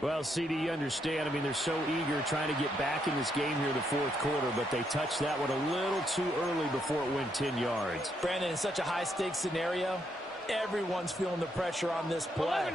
Well, CD, you understand. I mean, they're so eager trying to get back in this game here in the 4th quarter, but they touched that one a little too early before it went 10 yards. Brandon, in such a high-stakes scenario, everyone's feeling the pressure on this play.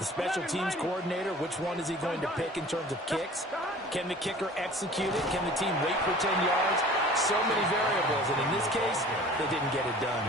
The special teams coordinator, which one is he going to pick in terms of kicks? Can the kicker execute it? Can the team wait for 10 yards? So many variables, and in this case, they didn't get it done.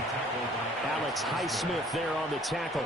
Alex Highsmith there on the tackle.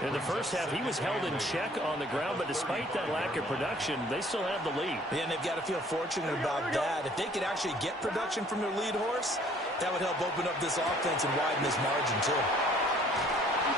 In the first half, he was held in check on the ground, but despite that lack of production, they still have the lead. Yeah, and they've got to feel fortunate about that. If they could actually get production from their lead horse, that would help open up this offense and widen this margin, too.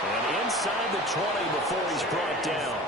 And inside the 20 before he's brought down.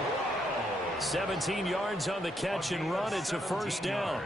17 yards on the catch and run. It's a first down.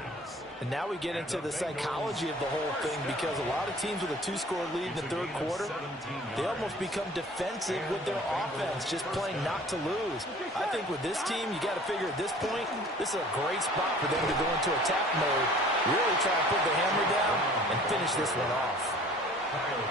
And now we get into the psychology of the whole thing, because a lot of teams with a 2-score lead in the 3rd quarter, they almost become defensive with their offense, just playing not to lose. I think with this team, you got to figure at this point, this is a great spot for them to go into attack mode, really try to put the hammer down and finish this one off.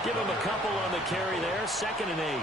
Give him a couple on the carry there, 2nd and 8.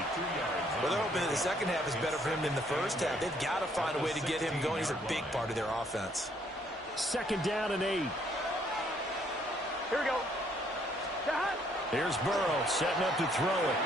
Well, they're hoping that the second half is better for him than the first half. They've got to find a way to get him going. He's a big part of their offense. 2nd down and 8. Here we go. Here's Burrow setting up to throw it.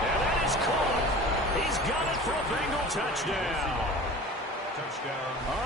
And that is caught. He's got it for a Bengal touchdown.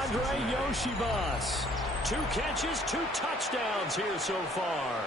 Andre Yoshibas. 2 catches, 2 touchdowns here so far,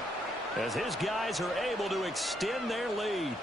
as his guys are able to extend their lead.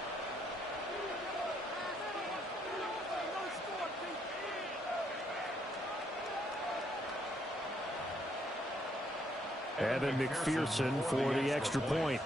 Evan McPherson for the extra point.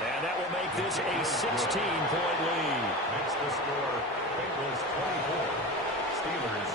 And that will make this a 16-point lead. Makes the score Bengals 24, Steelers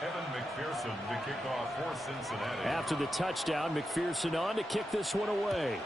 8. Evan McPherson to kick off for Cincinnati. After the touchdown, McPherson on to kick this one away.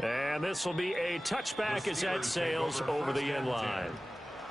And this will be a touchback as that sails over the end line.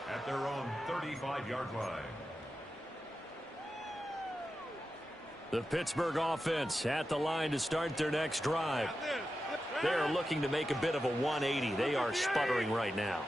At their own 35-yard line. The Pittsburgh offense at the line to start their next drive. They're looking to make a bit of a 180. They are sputtering right now.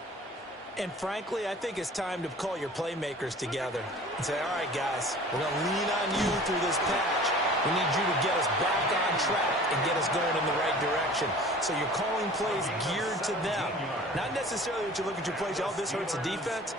And frankly, I think it's time to call your playmakers together and say, all right, guys, we're going to lean on you through this patch. We need you to get us back on track and get us going in the right direction. So you're calling plays geared to them. Not necessarily that you look at your plays, oh, this hurts the defense.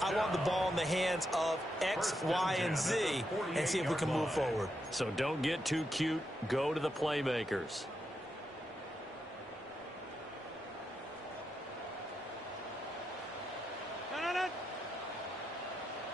I want the ball in the hands of X, Y, and Z and see if we can move forward. So don't get too cute. Go to the playmakers.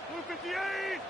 Blue 58.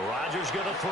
Rodgers going to throw.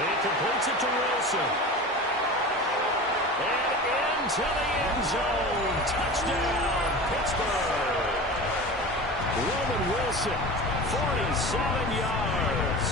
He completes it to Wilson. And into the end zone. Touchdown, Pittsburgh. Roman Wilson, 47 yards.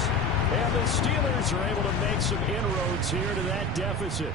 And the Steelers are able to make some inroads here to that deficit.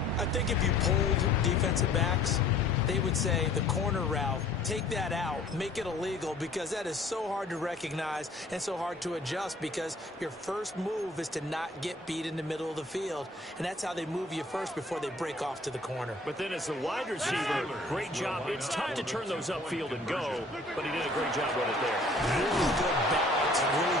I think if you polled defensive backs, they would say the corner route, take that out, make it illegal, because that is so hard to recognize and so hard to adjust, because your first move is to not get beat in the middle of the field, and that's how they move you first before they break off to the corner. But then as a wide receiver, great job. It's tough to turn those upfield and go, but he did a great job with it there. Really good balance, really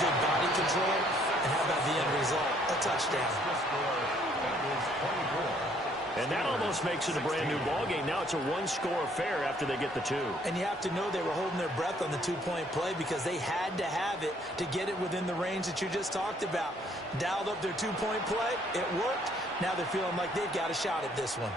good body control, and how about the end result? A touchdown. And that almost makes it a brand-new ballgame. Now it's a one-score affair after they get the two. And you have to know they were holding their breath on the two-point play because they had to have it to get it within the range that you just talked about. Dialed up their two-point play. It worked. Now they're feeling like they've got a shot at this one.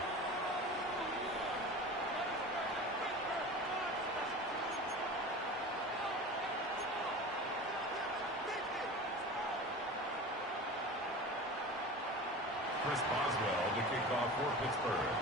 Chris Boswell to kick off for Pittsburgh.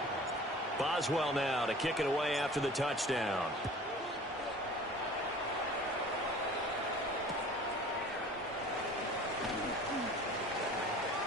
Boswell now to kick it away after the touchdown.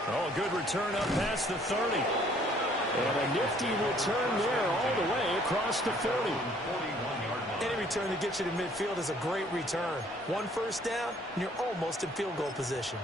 Oh, good return up past the 30. And a nifty return there all the way across the 40. Any return that gets you to midfield is a great return. One first down, and you're almost in field goal position.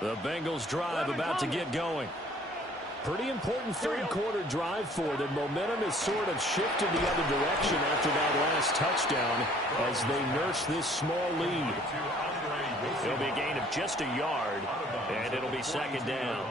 The Bengals drive about to get going. Pretty important third-quarter drive for them. Momentum has sort of shifted the other direction after that last touchdown as they nurse this small lead. It'll be a gain of just a yard, and it'll be second down.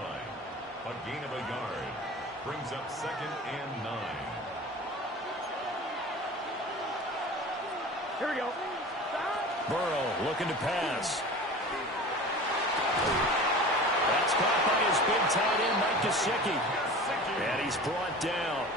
A gain of a yard brings up 2nd and 9. Here we go. Burrow looking to pass. That's caught by his big tight end, Mike Gesicki. And he's brought down.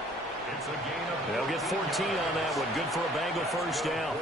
They'll get 14 on that one. Good for a Bengal first down.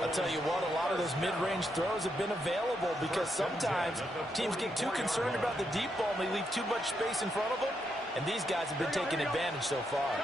I'll tell you what, a lot of those mid-range throws have been available because sometimes teams get too concerned about the deep ball and they leave too much space in front of them. And these guys have been taking advantage so far.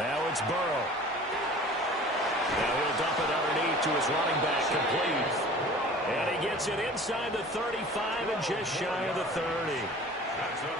Now it's Burrow. Now he'll dump it underneath to his running back, complete. And he gets it inside the 35 and just shy of the 30.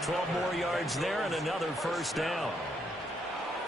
12 more yards there and another first down.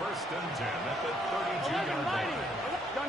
1st and 10 at the 32-yard line.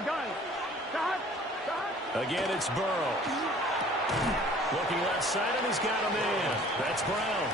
Gun. Again, it's Burrow. Looking left side, and he's got a man. That's Brown.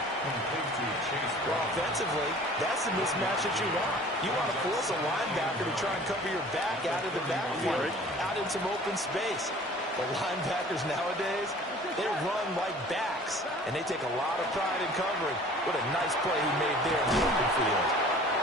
Well, offensively, that's the mismatch that you want. You want to force a linebacker to try and cover your back out of the backfield, out in some open space. The linebackers nowadays, they run like backs, and they take a lot of pride in covering. What a nice play he made there in the open field.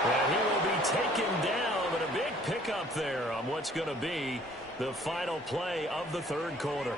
And he will be taken down, but a big pickup there on what's going to be the final play of the third quarter.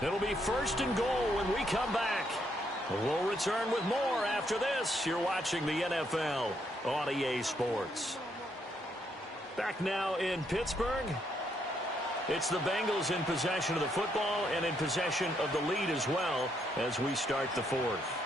It'll be 1st and goal when we come back. We'll return with more after this. You're watching the NFL on EA Sports. Back now in Pittsburgh. It's the Bengals in possession of the football and in possession of the lead as well as we start the fourth.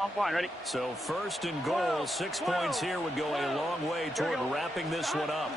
I'm fine, ready? So 1st and goal, 6 points here would go a long way toward wrapping this one up.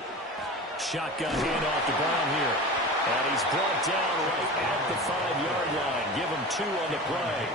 Shotgun handoff to Brown here. And he's brought down right at the 5-yard line. Give him 2 on the play.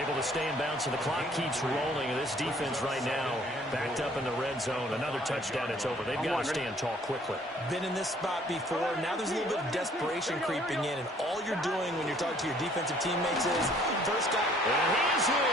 Able to stay in bounds, and the clock keeps rolling. And this defense right now backed up in the red zone. Another touchdown, it's over. They've got to stand tall quickly. Been in this spot before. Now there's a little bit of desperation creeping in. And all you're doing when you're talking to your defensive teammates is, first guy. And he's in.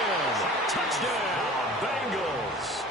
Touchdown, Bengals.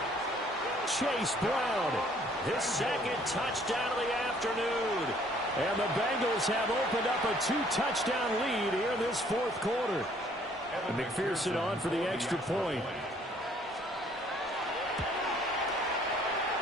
Chase Brown, his 2nd touchdown of the afternoon. And the Bengals have opened up a 2-touchdown lead here in this 4th quarter. And McPherson on for the extra point.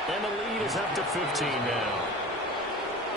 And the lead is up to 15 now.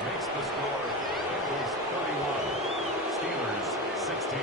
Makes the score Bengals 31, Steelers 16.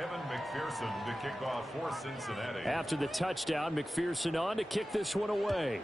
Evan McPherson to kick off for Cincinnati. After the touchdown, McPherson on to kick this one away.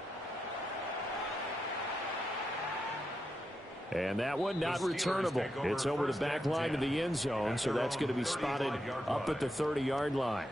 And that one not returnable. It's over the back line of the end zone, so that's going to be spotted up at the 30-yard line.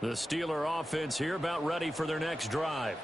The Steeler offense here about ready for their next drive.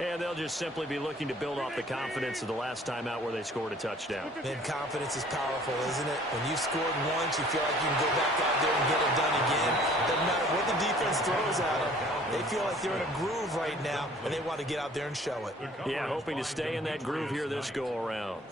And they'll just simply be looking to build off the confidence of the last time out where they scored a touchdown. Man, confidence is powerful, isn't it? When you scored once, you feel like you can go back out there and get it done again. Doesn't matter what the defense throws at them. They feel like they're in a groove right now, and they want to get out there and show it. Yeah, hoping to stay in that groove here this go-around.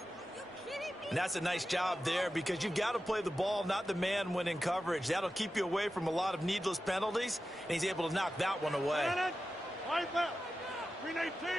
And that's a nice job there because you've got to play the ball, not the man when in coverage. That'll keep you away from a lot of needless penalties, and he's able to knock that one away. Wipe out. 319.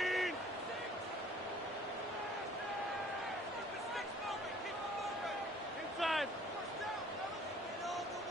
Inside.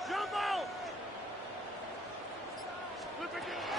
Jumbo.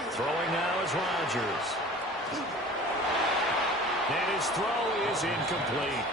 Throwing now is Rodgers. And his throw is incomplete.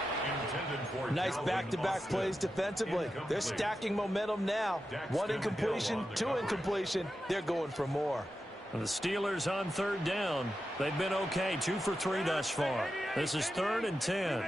Nice back-to-back plays defensively. They're stacking momentum now. One incompletion, two incompletion. They're going for more. And the Steelers on third down. They've been okay, 2 for 3 thus far. This is 3rd and 10.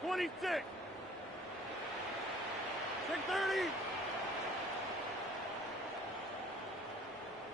26. 630.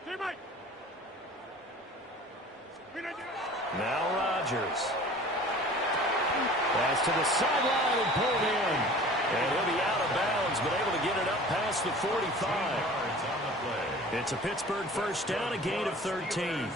Teammate. Now Rodgers. Pass to the sideline and pulled in. And he'll be out of bounds, but able to get it up past the 45. It's a Pittsburgh first down, a gain of 13.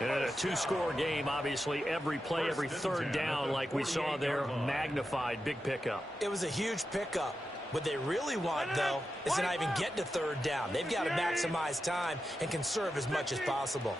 And a 2-score game, obviously, every play, every third down, like we saw there, magnified, big pickup. It was a huge pickup. What they really want, though, is to not even get to third down. They've got to maximize time and conserve as much as possible.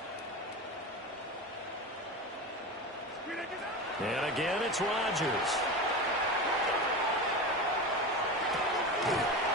And again, it's Rodgers.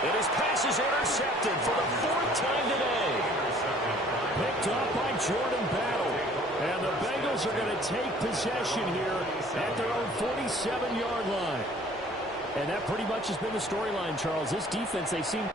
And his pass is intercepted for the 4th time today. Picked up by Jordan Battle. And the Bengals are going to take possession here at their own 47-yard line. And that pretty much has been the storyline, Charles. This defense, they seem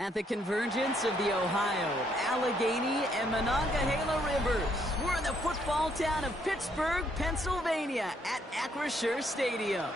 At the convergence of the Ohio, Allegheny, and Monongahela Rivers, we're in the football town of Pittsburgh, Pennsylvania at Acrisure Stadium.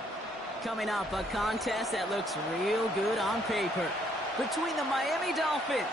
Coming up, a contest that looks real good on paper between the Miami Dolphins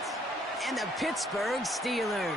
and the Pittsburgh Steelers.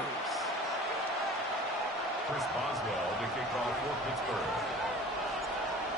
Chris Boswell to kick off for Pittsburgh.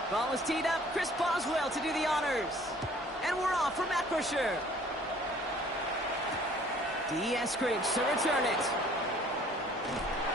Ball is teed up. Chris Boswell to do the honors. And we're off from Acrisure. D.S. Griggs to return it.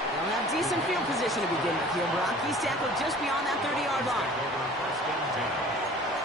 They'll have decent field position to begin with here, Brock. He's tackled just beyond that 30-yard line. First and 10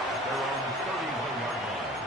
at their own 31-yard line.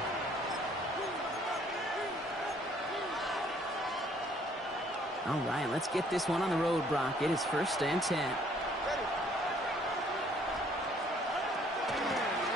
All right, let's get this one on the road, Brock. It is first and 10.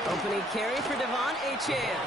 Opening carry for Devon Achane.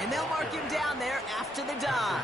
And they'll mark him down there after the dive.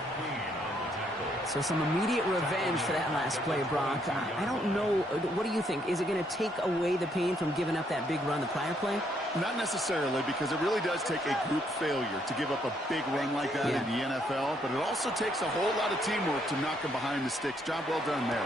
So some immediate revenge for that last play, Brock. I don't know. What do you think? Is it going to take away the pain from giving up that big run the prior play? Not necessarily, because it really does take a group failure to give up a big run like that in the NFL. But it also takes a whole lot of teamwork to knock him behind the sticks. Job well done there.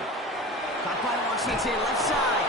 Caught by Washington, left side.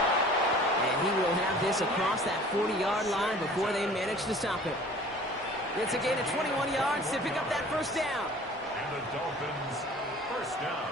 And he will have this across that 40-yard line before they manage to stop it. It's a gain of 21 yards to pick up that first down. And the Dolphins, first down.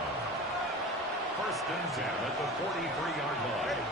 First and 10 at the 43-yard line.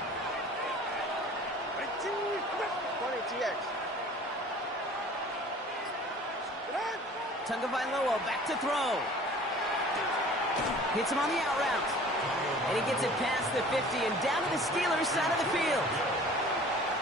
20 TX. Tagovailoa back to throw. Hits him on the out route. And he gets it past the 50 and down to the Steelers' side of the field.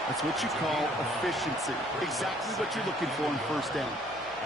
That's what you call efficiency. Exactly what you're looking for in first down.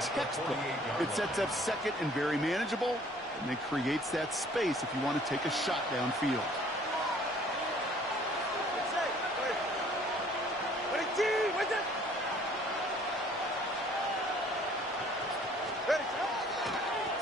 Textbook. It sets up second and very manageable, and it creates that space if you want to take a shot downfield.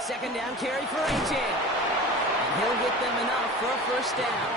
Second down carry for Achane. And he'll get them enough for a first down.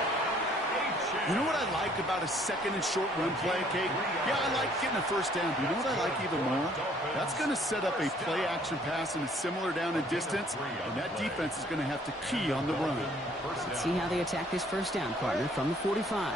You know what I like about a second and short run play, Kate? Yeah, I like getting a first down. But you know what I like even more? That's going to set up a play-action pass in a similar down and distance, and that defense is going to have to key on the run. Let's see how they attack this first down, partner, from the 45.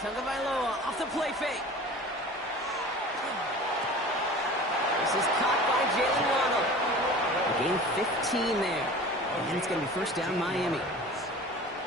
Tagovailoa off the play fake. This is caught by Jalen Waddle. Gain 15 there. And it's going to be first down Miami.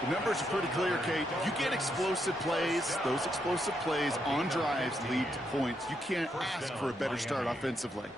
The numbers are pretty clear, Kate. You get explosive plays. Those explosive plays on drives lead to points. You can't ask for a better start offensively.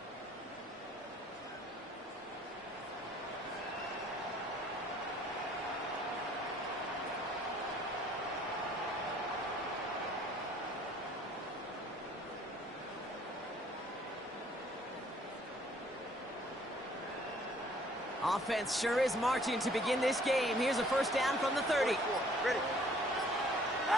Offense sure is marching to begin this game. Here's a first down from the 30. Ready.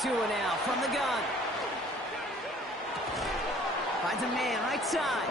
Two and out from the gun. Finds a man right side.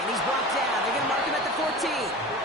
And he's brought down. They're going to mark him at the 14.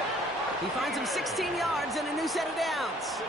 He finds him 16 yards and a new set of downs.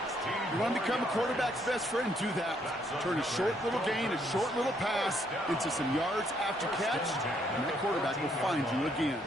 You want to become a quarterback's best friend? Do that. Turn a short little gain, a short little pass into some yards after catch, and that quarterback will find you again.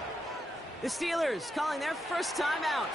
The Steelers calling their first time out.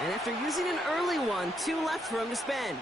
And after using an early one, 2 left for him to spend.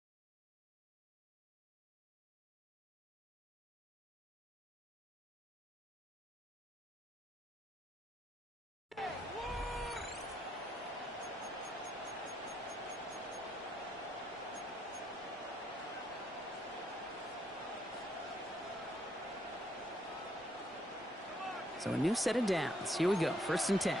So a new set of downs. Here we go. First and 10. Hey,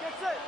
get set.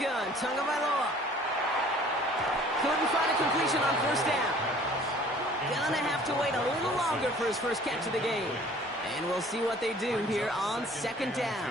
gun, Tagovailoa. Couldn't find a completion on first down. Gonna have to wait a little longer for his first catch of the game. And we'll see what they do here on second down.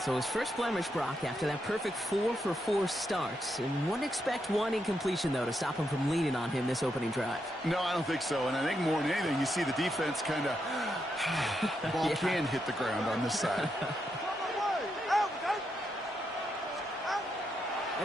So his first blemish, Brock, after that perfect 4-for-4 start. And wouldn't expect one incompletion, though, to stop him from leaning on him this opening drive. No, I don't think so. And I think more than anything, you see the defense kind of... ball can hit the ground on this side.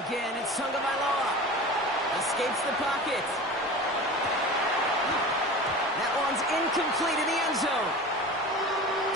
Again, it's Tagovailoa. Escapes the pocket. That one's incomplete in the end zone.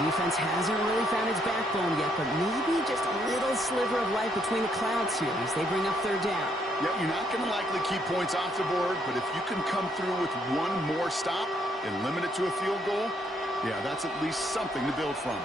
Defense hasn't really found its backbone yet, but maybe just a little sliver of light between the clouds here as they bring up third down. Yeah, you're not going to likely keep points off the board, but if you can come through with one more stop and limit it to a field goal, yeah, that's at least something to build from.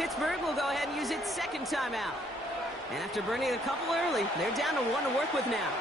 Pittsburgh will go ahead and use its second timeout. And after burning a couple early, they're down to one to work with now.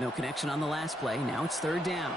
No connection on the last play. Now it's third down.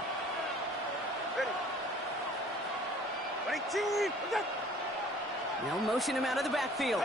They'll motion him out of the backfield.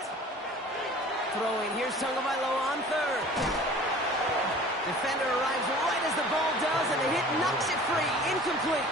Throwing. Here's Tagovailoa on third. Defender arrives right as the ball does, and the hit knocks it free. Incomplete.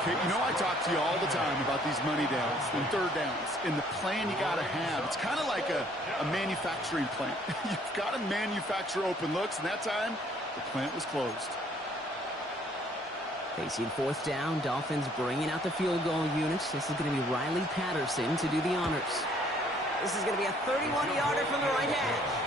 Okay, you know I talk to you all the time about these money downs and third downs and the plan you got to have. It's kind of like a manufacturing plant. You've got to manufacture open looks, and that time the plant was closed. Facing fourth down, Dolphins bringing out the field goal units. This is going to be Riley Patterson to do the honors. This is going to be a 31-yarder from the right hash.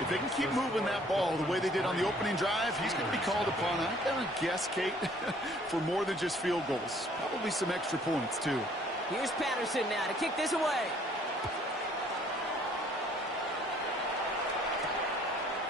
If they can keep moving that ball the way they did on the opening drive, he's going to be called upon, I gotta guess, Kate, for more than just field goals. Probably some extra points, too. Here's Patterson now to kick this away.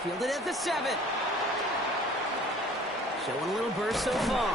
Fielded at the 7. Showing a little burst so far.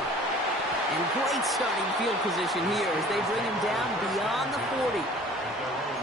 And great starting field position here as they bring him down beyond the 40.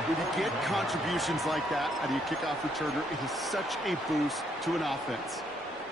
When you get contributions like that out of your kickoff returner, it is such a boost to an offense.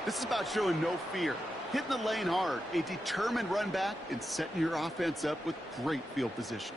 This is about showing no fear, hitting the lane hard, a determined run back, and setting your offense up with great field position.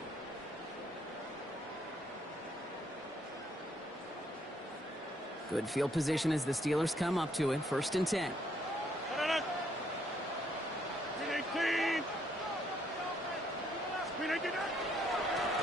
Good field position as the Steelers come up to it. First and 10.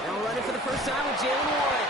They'll run it for the first time with Jalen Warren.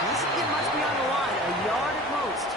He doesn't get much beyond the line, a yard at most.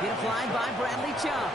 Hit applied by Bradley Chubb.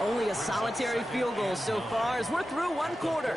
Only a solitary field goal so far as we're through one quarter.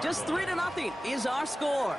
Just 3-0 is our score.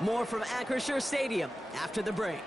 More from Acrisure Stadium after the break.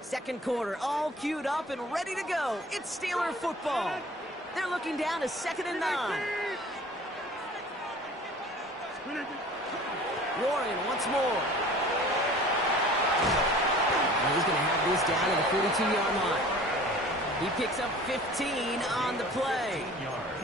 Second quarter, all queued up and ready to go. It's Steeler football. They're looking down to 2nd and 9. Warren once more. And he's going to have this down at the 42-yard line. He picks up 15 on the play.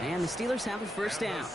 And the Steelers have a first down.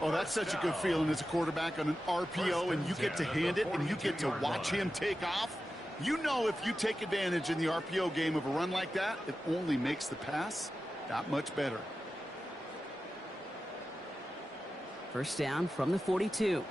Oh, that's such a good feeling as a quarterback on an RPO, and you get to hand it, and you get to watch him take off. You know if you take advantage in the RPO game of a run like that, it only makes the pass that much better. First down from the 42.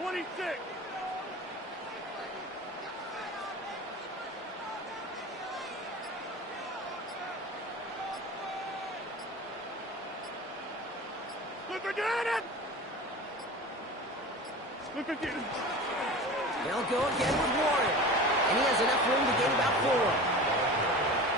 26. Look at it! Look again. They'll go again with Warren. And he has enough room to gain about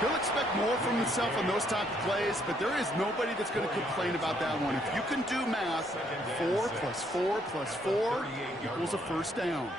4. He'll expect more from himself on those type of plays, but there is nobody that's going to complain about that one. If you can do math, 4 plus 4 plus 4 equals a first down.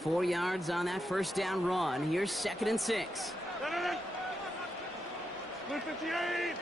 Four yards on that first down run. Here's 2nd and 6. Blue 58.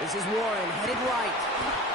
This is Warren, headed right.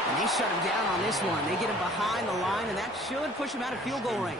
And they shut him down on this one. They get him behind the line, and that should push him out of field goal range.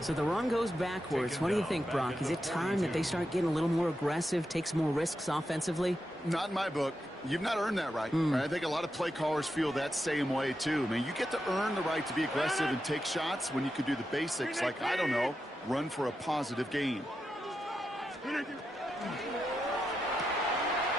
So the run goes backwards. What do you think, Brock? Is it time that they start getting a little more aggressive, take some more risks offensively? Not in my book. You've not earned that right. I think a lot of play callers feel that same way, too. I mean, you get to earn the right to be aggressive and take shots when you can do the basics, like, I don't know, run for a positive gain.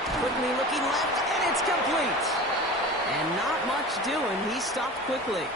Quickly looking left, and it's complete. And not much doing. He stopped quickly.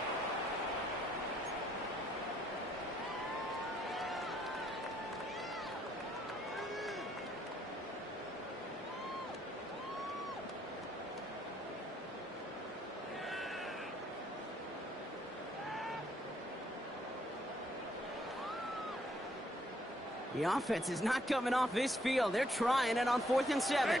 The offense is not coming off this field. They're trying it on 4th and 7.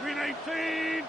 Green 18. Hey,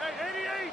88.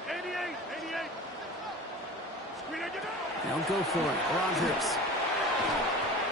Green 88. They'll go for it. Rogers.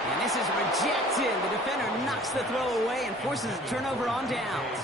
And this is rejected. The defender knocks the throw away and forces a turnover on downs.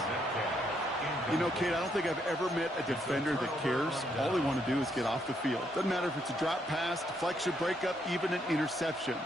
You know, Kate, I don't think I've ever met a defender that cares. All they want to do is get off the field. Doesn't matter if it's a drop pass, deflection, breakup, even an interception.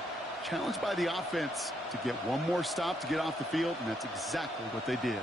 Challenged by the offense to get one more stop to get off the field, and that's exactly what they did.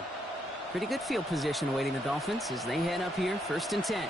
Pretty good field position awaiting the Dolphins as they head up here, 1st and 10.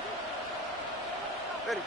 Ready.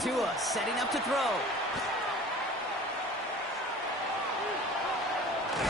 Tua setting up to throw.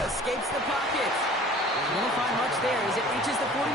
Escapes the pocket. Won't find much there as it reaches the 41.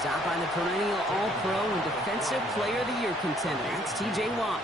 Stopped by the perennial All-Pro and Defensive Player of the Year contender. That's T.J. Watt.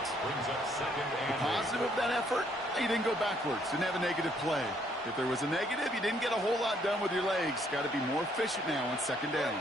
The positive of that effort, he didn't go backwards. Didn't have a negative play. If there was a negative, you didn't get a whole lot done with your legs. Got to be more efficient now on 2nd down.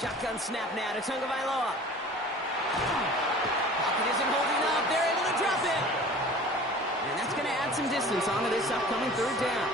Shotgun snap now to Tagovailoa. Pocket isn't holding up. They're able to drop it. And that's going to add some distance onto this upcoming 3rd down.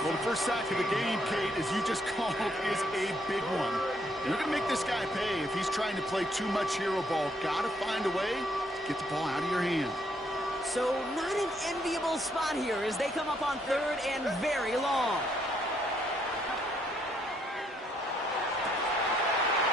Well, the first sack of the game, Kate, as you just called, is a big one. You're going to make this guy pay if he's trying to play too much hero ball. Got to find a way to get the ball out of your hand. So not an enviable spot here as they come up on 3rd and very long.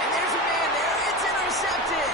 And there's a man there. It's intercepted.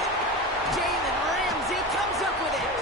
Jalen Ramsey comes up with it.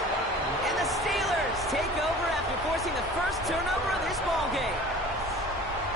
And the Steelers take over after forcing the first turnover of this ballgame.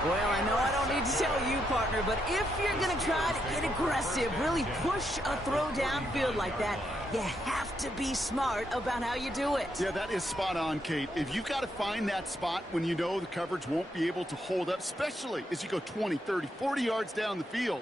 Well, I know I don't need to tell you, partner, but if you're going to try to get aggressive, really push a throw downfield like that, you have to be smart about how you do it. Yeah, that is spot on, Kate. If you've got to find that spot when you know the coverage won't be able to hold up, especially as you go 20, 30, 40 yards down the field.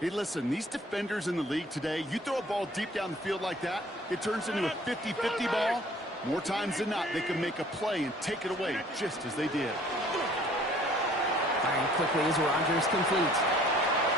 Hey, listen, these defenders in the league today, you throw a ball deep down the field like that, it turns into a 50-50 ball. More times than not, they can make a play and take it away just as they did. Firing quickly as Rogers complete.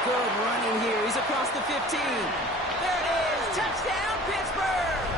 Good running here. He's across the 15. There it is. Touchdown, Pittsburgh.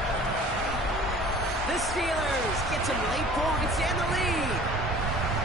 The Steelers get some late points and the lead.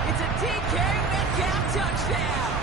It's a DK Metcalf touchdown.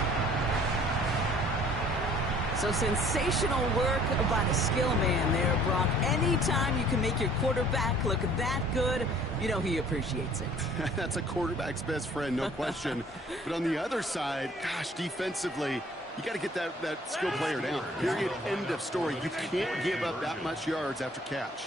So sensational work by the skill man there, Brock. Anytime you can make your quarterback look that good, you know he appreciates it. That's a quarterback's best friend, no question. But on the other side, gosh, defensively, you got to get that skill player down. Period. End of story. You can't give up that much yards after catch.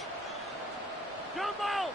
Jumbo! 2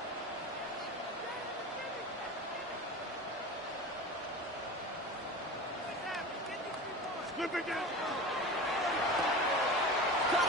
Caught at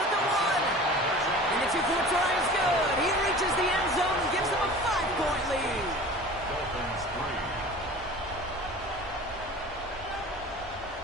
the one. And the 2-point try is good. He reaches the end zone and gives them a 5-point lead. Dolphins 3.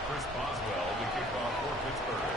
Chris Boswell to kick off for Pittsburgh.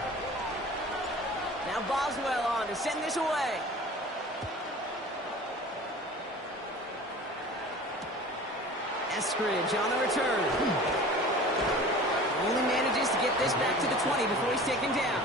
Now Boswell on to send this away. Eskridge on the return. Only manages to get this back to the 20 before he's taken down.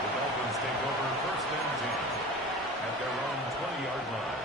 The Dolphins take over first and 10 at their own 20-yard line.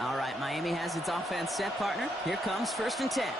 All right, Miami has its offense set, partner. Here comes first and 10.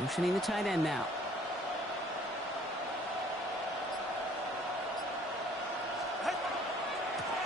Motioning the tight end now.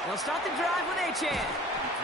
They'll start the drive with Achane.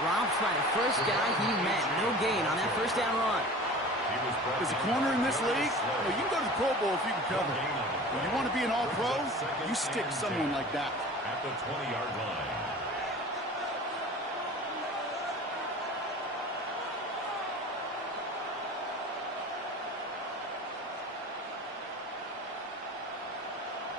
Dropped by the first guy he met. No gain on that first down run. As a corner in this league, well, you can go to the Pro Bowl if you can cover. When you want to be an all-pro, you stick someone like that. At the 20-yard line.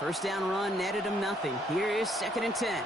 First down run netted him nothing. Here is second and 10.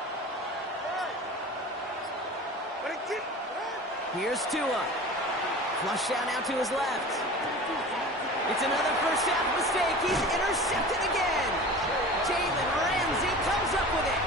Here's Tua. Flush down out to his left. It's another first half mistake. He's intercepted again. Jalen Ramsey comes up with it.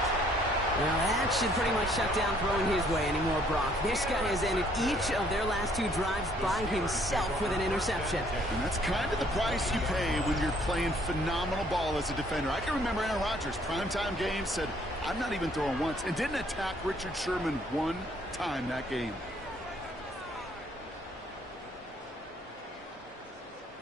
Well, that should pretty much shut down throwing his way anymore, Brock. This guy has ended each of their last 2 drives by himself with an interception. And that's kind of the price you pay when you're playing phenomenal ball as a defender. I can remember Aaron Rodgers, primetime game, said, I'm not even throwing once, and didn't attack Richard Sherman one time that game.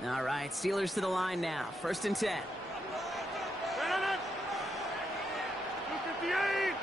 All right, Steelers to the line now. First and 10. 258.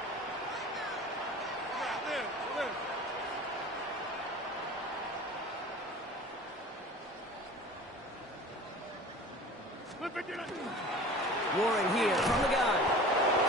Warren here from the gun.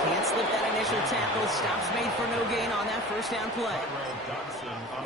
Can't slip that initial tackle. Stops made for no gain on that first down play.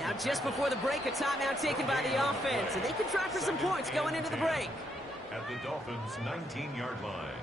Now just before the break, a timeout taken by the offense. And they can try for some points going into the break. At the Dolphins' 19-yard line.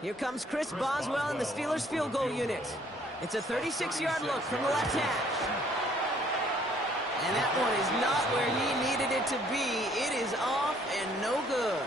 Here comes Chris Boswell in the Steelers field goal unit. It's a 36-yard look from the left hash. And that one is not where he needed it to be. It is off and no good.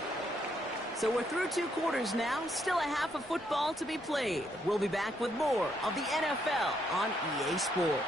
So we're through 2 quarters now. Still a half of football to be played. We'll be back with more of the NFL on EA Sports.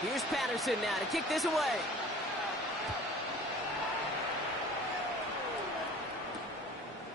Here's Patterson now to kick this away.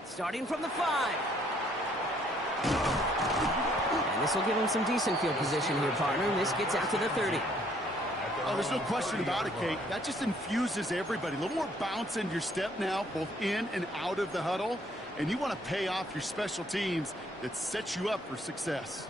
Starting from the 5. And this will give him some decent field position here, partner. This gets out to the 30. Oh, there's no question about it, Kate. That just infuses everybody. A little more bounce in your step now, both in and out of the huddle. And you want to pay off your special teams that sets you up for success.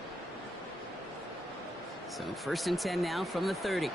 So first and 10 now from the 30.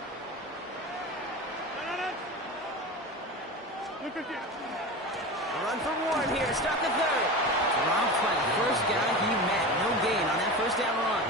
Run for Warren here to start the 3rd. Dropped by the first guy he met. No gain on that first down run.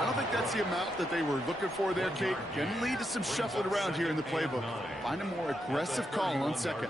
I don't think that's the amount that they were looking for there, Kate. Can lead to some shuffling around here in the playbook. Find a more aggressive call on second.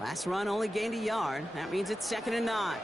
Last run only gained a yard. That means it's 2nd and 9.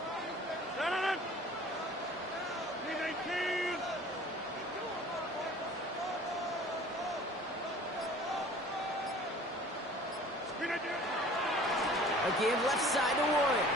A give left side to Warren.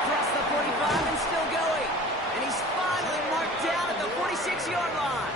Across the 45 and still going. And he's finally marked down at the 46-yard line.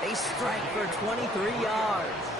They strike for 23 yards.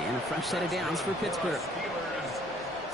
And a fresh set of downs for Pittsburgh.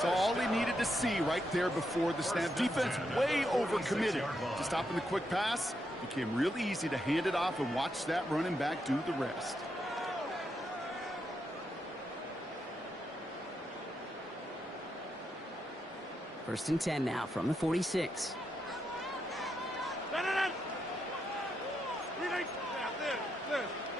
So all he needed to see right there before the snap. Defense way overcommitted to stopping the quick pass. Became really easy to hand it off and watch that running back do the rest. First and 10 now from the 46.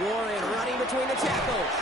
Warren running between the tackles.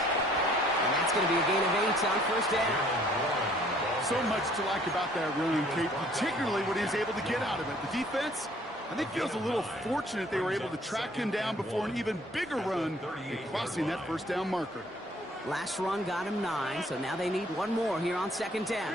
And that's going to be a gain of 8 on first down. So much to like about that run, Kate, particularly what he was able to get out of it. The defense, I think, feels a little fortunate they were able to track him down before an even bigger run and crossing that first down marker. Last run got him 9, so now they need one more here on second down.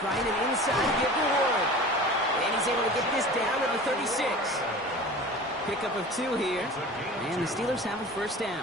Trying an inside give to Warren. And he's able to get this down to the 36. Pickup of 2 here. And the Steelers have a first down.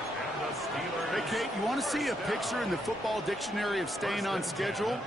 Hey, Kate, you want to see a picture in the football dictionary of staying on schedule?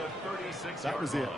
That was it.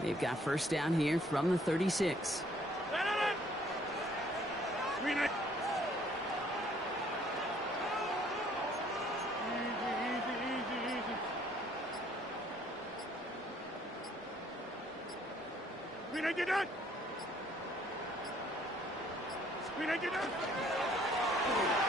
They've got first down here from the 36.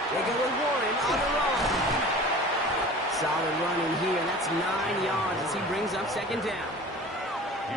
They go with Warren on the run. Solid run in here, and that's 9 yards as he brings up second down.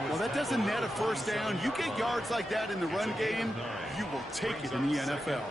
Well, that doesn't net a first down. You get yards like that in the run game, you will take it in the NFL.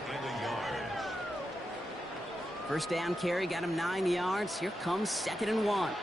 First down carry got him 9 yards. Here comes second and 1.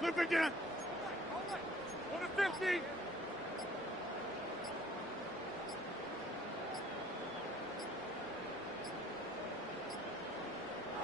Flip again. On the 50.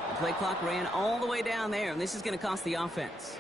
The play clock ran all the way down there, and this is going to cost the offense.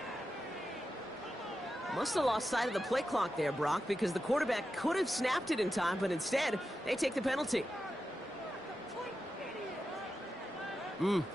Must have lost sight of the play clock there, Brock, because the quarterback could have snapped it in time, but instead, they take the penalty.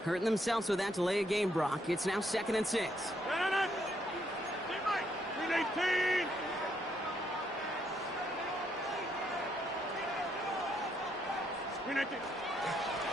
Hurting themselves with that delay of game, Brock. It's now second and 6.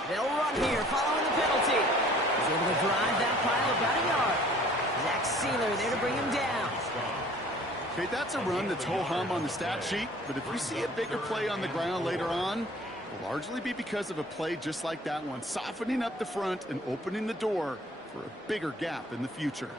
They'll run here following the penalty. He's able to drive that pile about a yard. Zach Sealer there to bring him down. Okay, that's a run that's ho-hum on the stat sheet, but if you see a bigger play on the ground later on, it will largely be because of a play just like that one, softening up the front and opening the door for a bigger gap in the future.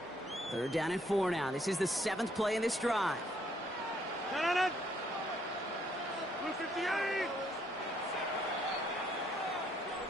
Third down and 4 now. This is the 7th play in this drive.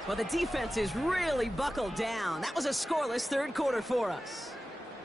Well, the defense is really buckled down. That was a scoreless third quarter for us.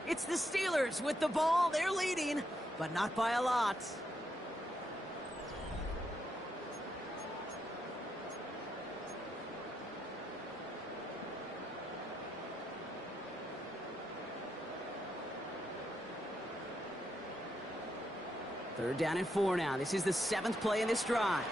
It's the Steelers with the ball. They're leading, but not by a lot. Third down and 4 now. This is the 7th play in this drive.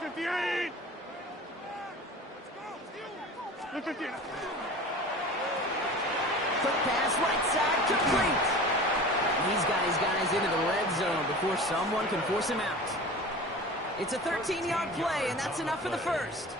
58. Quick pass right side complete. He's got his guys into the red zone before someone can force him out. It's a 13-yard play, and that's enough for the first.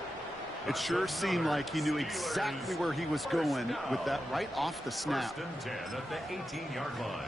It sure seemed like he knew exactly where he was going with that right off the snap. First and 10 at the 18-yard line.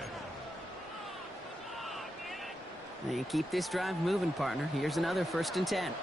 And keep this drive moving, partner. Here's another first and 10.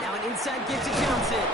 Now an inside give to Johnson.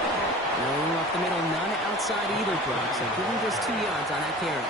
No up the middle, none outside either, Brock. So give him just 2 yards on that carry.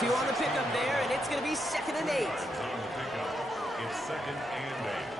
2 on the pickup there, and it's going to be second and 8. It's second and 8.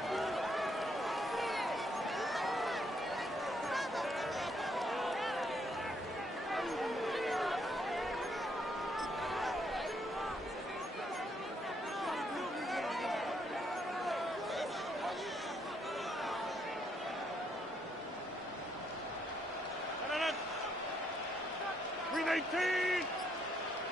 319.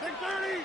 630.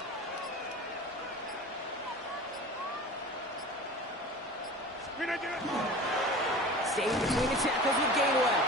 Staying between the tackles with Gainwell.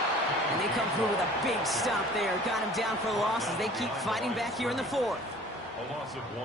And they come through with a big stop there. Got him down for a loss as they keep fighting back here in the fourth.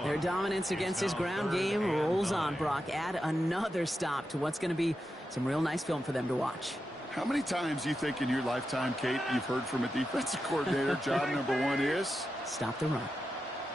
Their dominance against this ground game rolls on, Brock. Add another stop to what's going to be some real nice film for them to watch. How many times do you think in your lifetime, Kate, you've heard from a defensive coordinator, job number one is? Stop the run.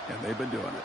And they've been doing it.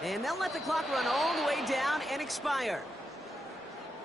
And they'll let the clock run all the way down and expire.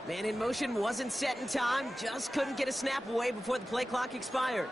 Man in motion wasn't set in time, just couldn't get a snap away before the play clock expired.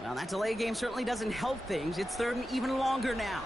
Well, that delay game certainly doesn't help things. It's third and even longer now.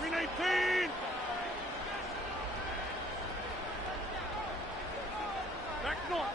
319. Back north.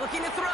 Looking to throw.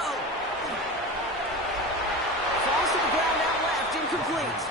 Falls to the ground out left, incomplete.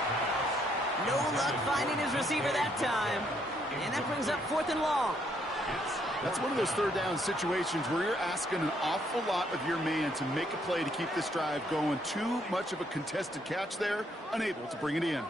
No luck finding his receiver that time. And that brings up 4th and long. That's one of those third down situations where you're asking an awful lot of your man to make a play to keep this drive going. Too much of a contested catch there, unable to bring it in.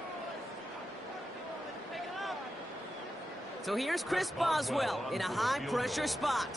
So here's Chris Boswell in a high-pressure spot.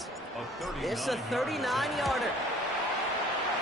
This a 39-yarder.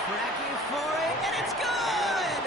Tracking for it, and it's good!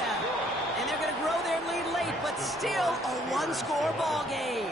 And they're going to grow their lead late, but still a one-score ball game.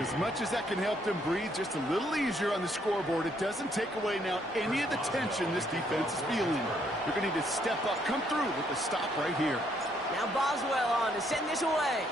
As much as that can help them breathe just a little easier on the scoreboard, it doesn't take away now any of the tension this defense is feeling. They're going to need to step up, come through with the stop right here. Now Boswell on to send this away.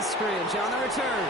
Eskridge on the return.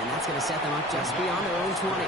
And that's going to set them up just beyond their own 20. The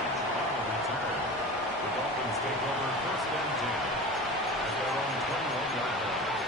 Dolphins take over 1st and 10 at their own 21-yard line.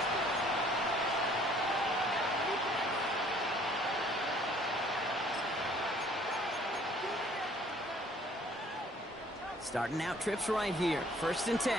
Starting out trips right here. 1st and 10.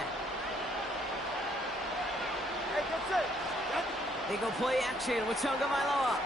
They go play action with Tagovailoa.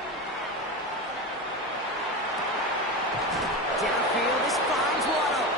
Downfield, this finds Waddle.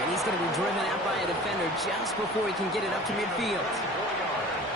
And he's going to be driven out by a defender just before he can get it up to midfield.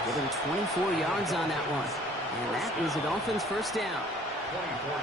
Give him 24 yards on that one. And that is the Dolphins' 1st down.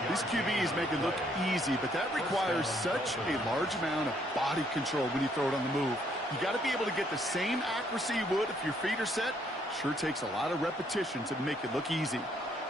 These QBs make it look easy, but that requires such a large amount of body control when you throw it on the move. You got to be able to get the same accuracy you would if your feet are set. Sure takes a lot of repetition to make it look easy.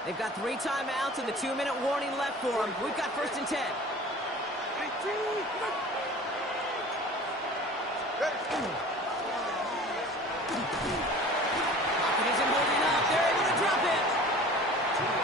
They've got 3 timeouts and the 2-minute warning left for them. We've got 1st and 10. Pocket isn't holding up. They're able to drop it.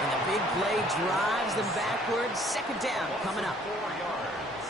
And the big play drives them backwards. 2nd down coming up. 4 yards.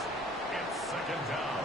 It's 2nd down.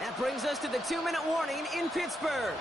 That brings us to the 2-minute warning in Pittsburgh.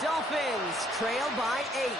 Dolphins trail by 8.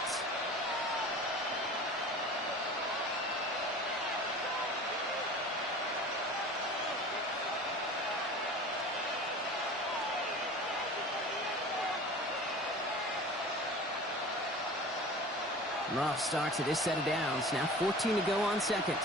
Rough start to this set of downs. Now 14 to go on 2nd.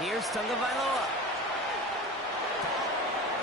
Here's Tagovailoa.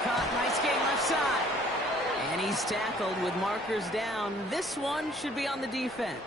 Caught, nice game left side. And he's tackled with markers down. This one should be on the defense.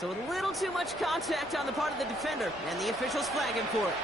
So a little too much contact on the part of the defender, and the officials flag him for it.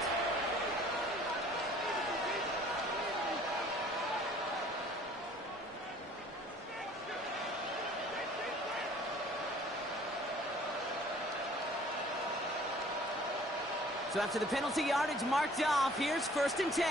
So after the penalty yardage marked off, here's 1st and 10.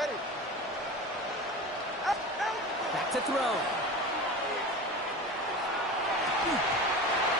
Ready. Back to throw.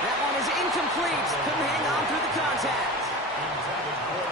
That one is incomplete. Couldn't hang on through the contact.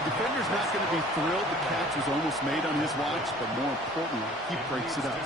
The defender's not going to be thrilled the catch was almost made on his watch, but more importantly, he breaks it up.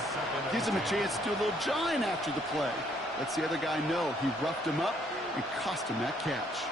Gives him a chance to do a little jawing after the play. Lets the other guy know he roughed him up and cost him that catch.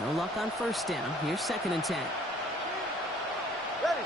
No luck on 1st down. Here's 2nd and 10. Ready.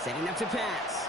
Setting up to pass.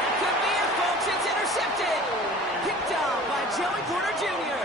That could be it, folks. It's intercepted. Picked off by Joey Porter Jr.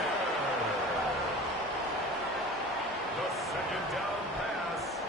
The 2nd down pass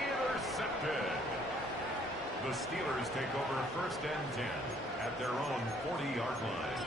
intercepted. The Steelers take over 1st and 10 at their own 40-yard line.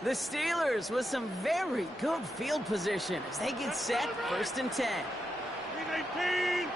The Steelers with some very good field position as they get set 1st and 10. 319.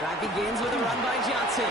Drive begins with a run by Johnson.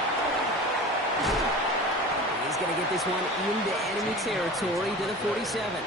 He's going to get this one into enemy territory to the 47.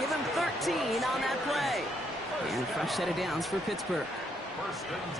Give him 13 on that play. And a fresh set of downs for Pittsburgh.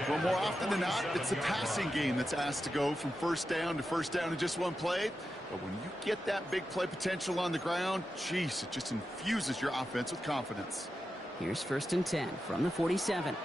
Well, more often than not, it's the passing game that's asked to go from 1st down to 1st down in just one play. But when you get that big play potential on the ground, geez, it just infuses your offense with confidence. Here's 1st and 10 from the 47.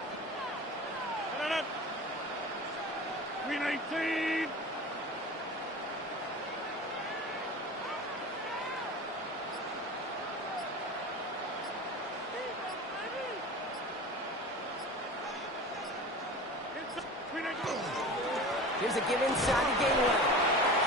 319. Here's a give inside to Gainwell.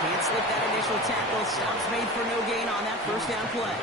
Can't slip that initial tackle. Stops made for no gain on that 1st down play.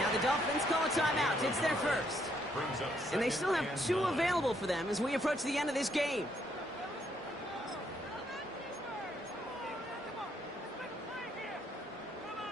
Now the Dolphins call a timeout. It's their first. And they still have 2 available for them as we approach the end of this game.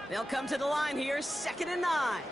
They'll come to the line here, 2nd and 9.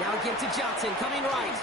Now a give to Johnson, coming right.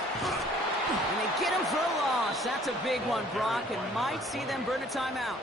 And they get him for a loss. That's a big one, Brock, and might see them burn a timeout.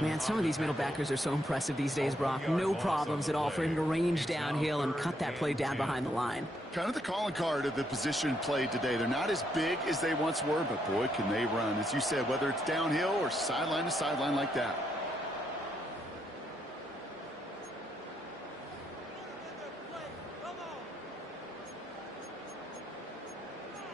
Man, some of these middle backers are so impressive these days, Brock. No problems at all for him to range downhill and cut that play down behind the line. Kind of the calling card of the position played today. They're not as big as they once were, but boy, can they run. As you said, whether it's downhill or sideline to sideline like that.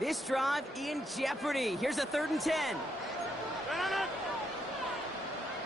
This drive in jeopardy. Here's a 3rd and 10.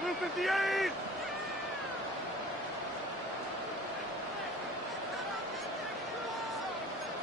258.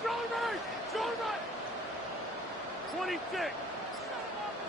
Going right. 26.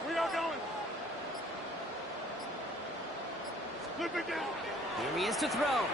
We are going. Flip it down. Here he is to throw.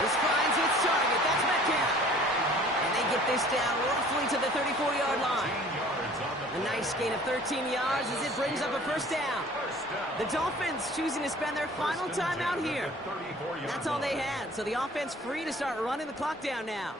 This finds its target. That's Metcalf. And they get this down roughly to the 34-yard line. A nice gain of 13 yards as it brings up a 1st down. The Dolphins choosing to spend their final timeout here. That's all they had, so the offense free to start running the clock down now.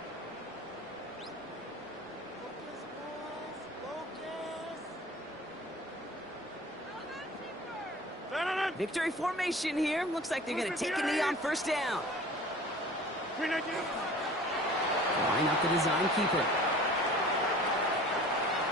Victory formation here. Looks like they're going to take a knee on 1st down. Line up the design keeper.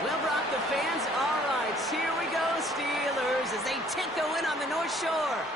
Well, Brock, the fans, all right, here we go, Steelers, as they take the win on the North Shore.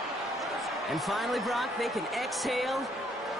And finally, Brock, they can exhale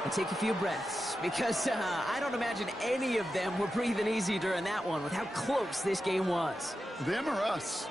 and take a few breaths, because I don't imagine any of them were breathing easy during that one with how close this game was. Them or us?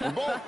Or both?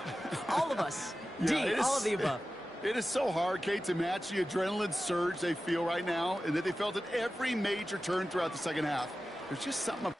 All of us. Yeah, all of the above. It is so hard, Kate, to match the adrenaline surge they feel right now, and that they felt at every major turn throughout the second half. There's just something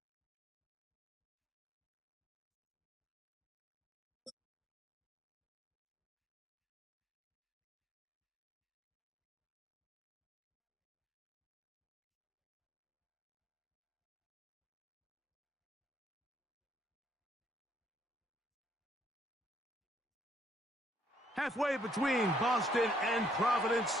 Halfway between Boston and Providence,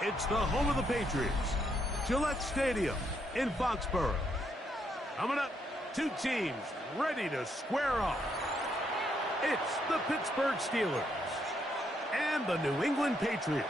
it's the home of the Patriots, Gillette Stadium in Foxborough. Coming up, two teams ready to square off. It's the Pittsburgh Steelers and the New England Patriots.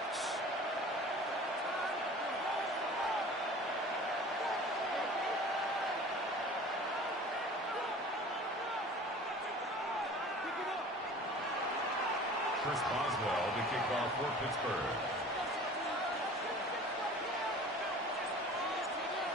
Chris Boswell to kick off for Pittsburgh.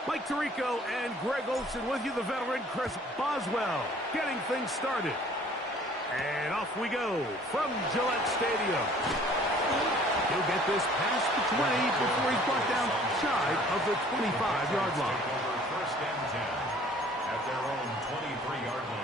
Mike Tirico and Greg Olsen with you, the veteran Chris Boswell, getting things started. And off we go from Gillette Stadium. He'll get this past the 20 before he's brought down shy of the 25-yard line. First and 10 at their own 23-yard line.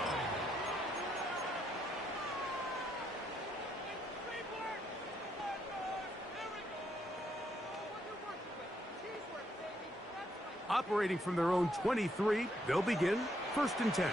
Operating from their own 23, they'll begin first and 10.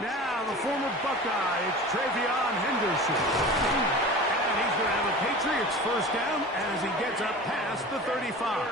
Now the former Buckeye, it's Travion Henderson. And he's going to have a Patriots first down as he gets up past the 35.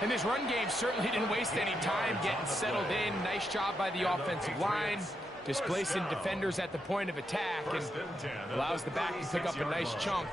And this run game certainly didn't waste any time getting settled in. Nice job by the offensive line, displacing defenders at the point of attack, and allows the back to pick up a nice chunk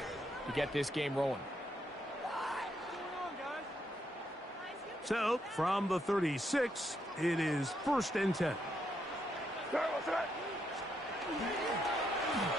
to get this game rolling. So, from the 36, it is first and 10.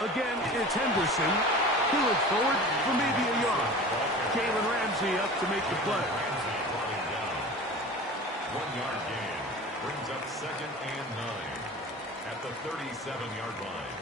Again, it's Henderson. He'll look forward for maybe a yard. Jalen Ramsey up to make the play. 1 yard gain brings up second and 9 at the 37-yard line.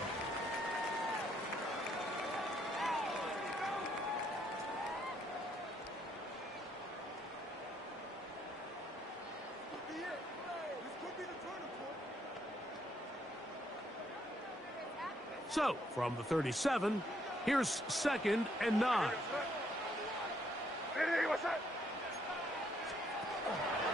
So, from the 37, here's second and 9.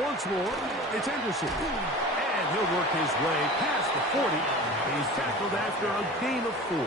Once more, it's Henderson. And he'll work his way past the 40. He's tackled after a gain of 4.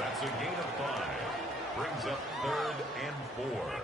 That's a gain of 5. Brings up third and 4.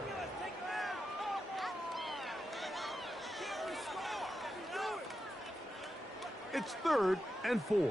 It's third and 4. A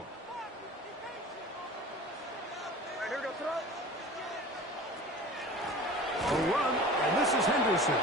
run, and this is Henderson.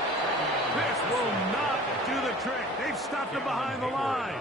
This will not do the trick. They've stopped him behind the line.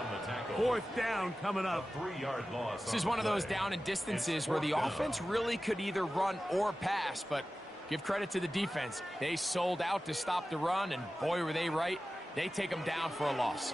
Fourth down coming up. 3-yard loss. This is one of those down and distances where the offense really could either run or pass, but give credit to the defense. They sold out to stop the run, and boy, were they right. They take them down for a loss.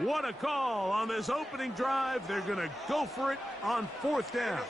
What a call on this opening drive. They're going to go for it on fourth down.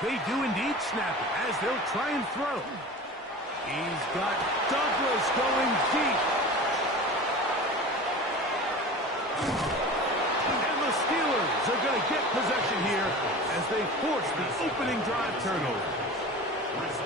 They do indeed snap it as they'll try and throw. He's got Douglas going deep. And the Steelers are going to get possession here as they force the opening drive turnover.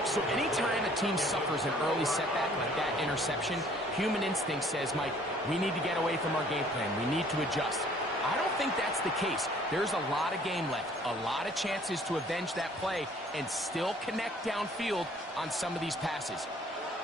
So anytime a team suffers an early setback like that interception, human instinct says, Mike, we need to get away from our game plan. We need to adjust. I don't think that's the case. There's a lot of game left, a lot of chances to avenge that play and still connect downfield on some of these passes.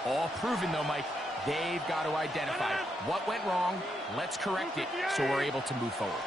All proven, though, Mike, they've got to identify what went wrong, let's correct it so we're able to move forward.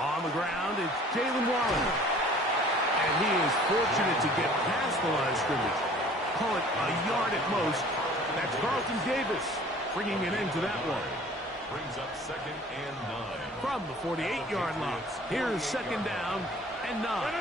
On the ground, it's Jalen Warren. And he is fortunate to get past the line of scrimmage. Call it a yard at most. That's Carlton Davis bringing an end to that one. Brings up second and 9. From the 48-yard line, here's second down and 9.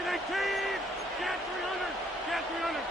Get 300! Get 300!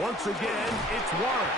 Once again, it's Warren.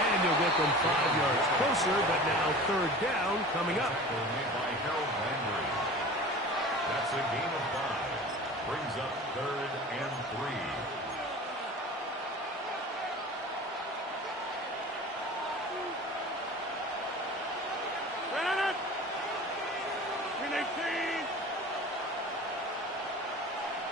And he'll get them 5 yards closer, but now third down coming up. That's a gain of 5. Brings up third and 3.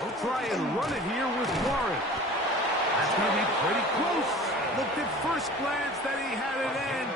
He'll try and run it here with Warren. That's going to be pretty close. Looked at first glance that he had it in.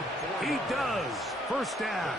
He does. First down.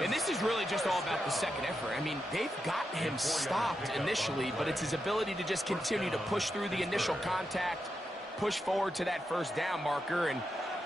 And this is really just all about the second effort. I mean, they've got him stopped initially, but it's his ability to just continue to push through the initial contact, push forward to that first down marker, and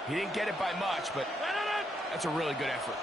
he didn't get it by much, but that's a really good effort.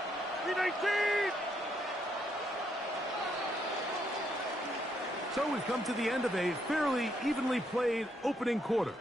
So we've come to the end of a fairly evenly played opening quarter.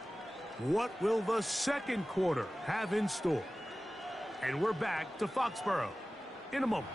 What will the second quarter have in store? And we're back to Foxborough in a moment.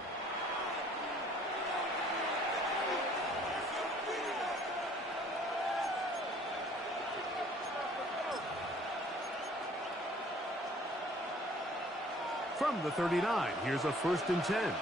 From the 39, here's a 1st and 10.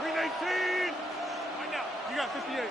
319! Right now, you got 58.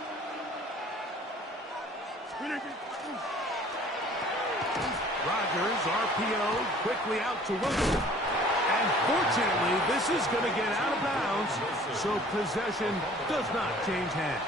319. Rodgers, RPO, quickly out to Wilson. And fortunately, this is going to get out of bounds, so possession does not change hands.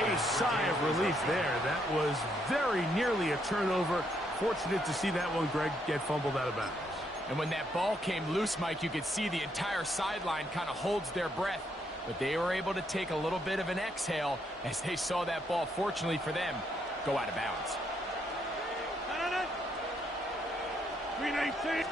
A sigh of relief there. That was very nearly a turnover. Fortunate to see that one, Greg, get fumbled out of bounds. And when that ball came loose, Mike, you could see the entire sideline kind of holds their breath. But they were able to take a little bit of an exhale as they saw that ball, fortunately for them, go out of bounds. 319.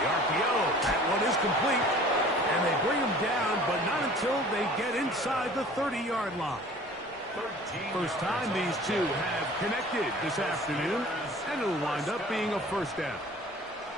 The RPO, that one is complete. And they bring him down, but not until they get inside the 30-yard line. First time these two have connected this afternoon, and it'll wind up being a first down.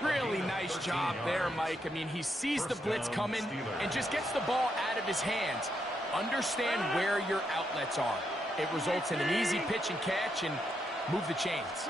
Really nice job there, Mike. I mean, he sees the blitz coming and just gets the ball out of his hands. Understand where your outlets are. It results in an easy pitch and catch and move the chains.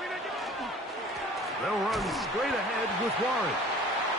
They'll run straight ahead with Warren.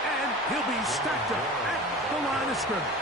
And he'll be stacked up at the line of scrimmage.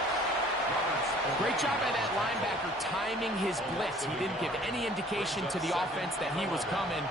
Great job by that linebacker timing his blitz. He didn't give any indication to the offense that he was coming.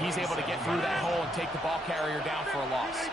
He's able to get through that hole and take the ball carrier down for a loss.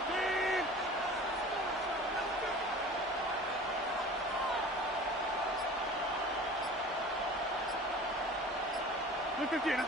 Look at you.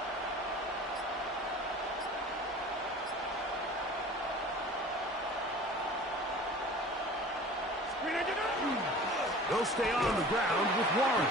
They'll stay on the ground with Warren.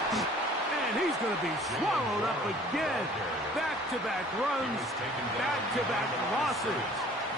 And he's going to be swallowed up again. Back-to-back runs, back-to-back losses.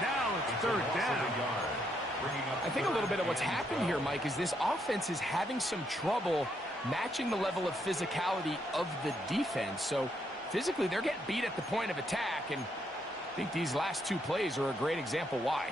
Now it's third down. I think a little bit of what's happened here, Mike, is this offense is having some trouble matching the level of physicality of the defense. So physically, they're getting beat at the point of attack, and I think these last two plays are a great example why.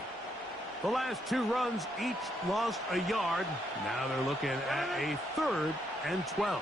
The last two runs each lost a yard. Now they're looking at a 3rd and 12.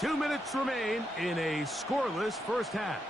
2 minutes remain in a scoreless first half.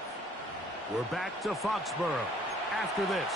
We're back to Foxborough after this.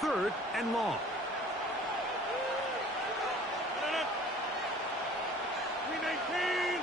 Third and long. 319.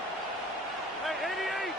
Hey, 88.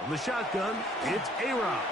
From the shotgun, it's A-Rod.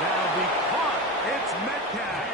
That'll be caught. It's Metcalf.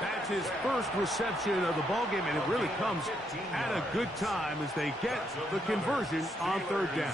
That's his first reception of the ballgame, and it really comes at a good time as they get the conversion on third down.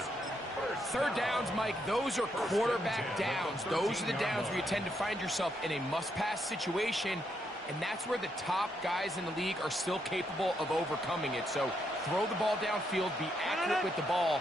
Third downs, Mike, those are quarterback downs. Those are the downs where you tend to find yourself in a must-pass situation, and that's where the top guys in the league are still capable of overcoming it. So throw the ball downfield, be accurate with the ball.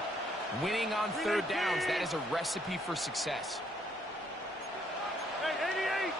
Winning on third downs, that is a recipe for success. Hey, 88.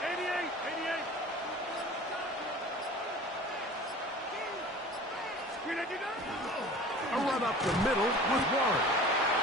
run up the middle with Warren.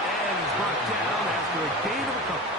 And he's brought down after a gain of a couple.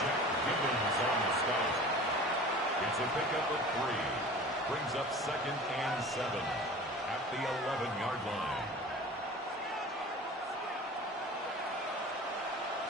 Jack Gibbons on the stop. It's a pickup of 3. Brings up 2nd and 7 at the 11-yard line.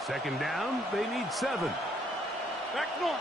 2nd down, they need 7. Back north.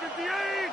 258.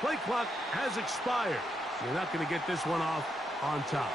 Play clock has expired. You're not going to get this one off on top.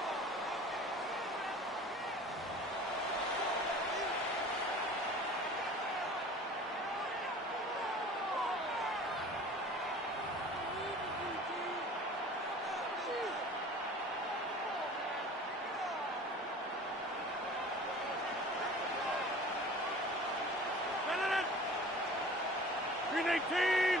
Green 18.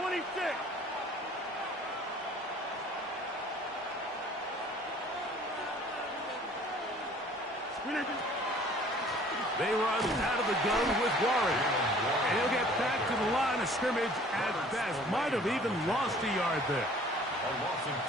26. They run out of the gun with Warren. And he'll get back to the line of scrimmage at best. Might have even lost a yard there.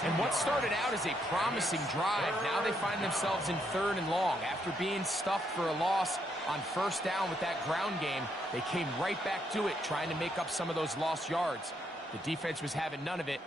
And what started out as a promising drive, now they find themselves in 3rd and long. After being stuffed for a loss on 1st down with that ground game, they came right back to it, trying to make up some of those lost yards. The defense was having none of it.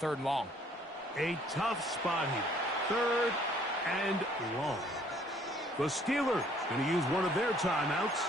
3rd and long. A tough spot here. 3rd and long. The Steelers going to use one of their timeouts,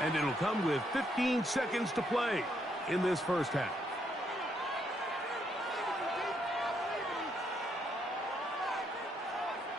and it'll come with 15 seconds to play in this first half.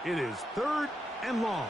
It is 3rd and long.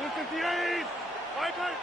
258. Bye-bye.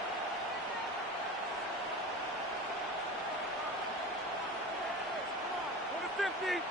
Go to 50.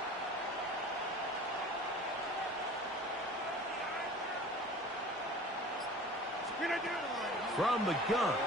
From the gun,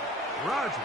Rodgers.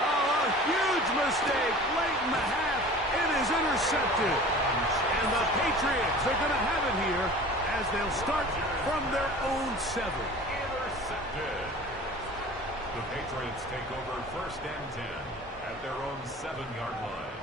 Oh, a huge mistake late in the half. It is intercepted. And the Patriots are going to have it here as they'll start from their own 7. Intercepted. The Patriots take over 1st and 10 at their own 7-yard line.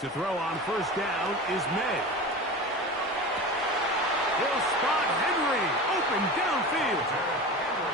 To throw on 1st down is May. He'll spot Henry open downfield.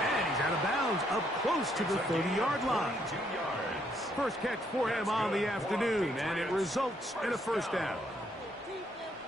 And he's out of bounds up close to the 30-yard line. 2 yards. First catch for him on the afternoon, and it results in a 1st down.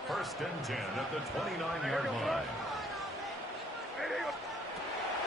1st and 10 at the 29-yard line.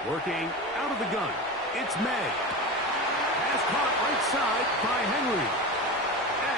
Working out of the gun, it's May. Pass caught right side by Henry.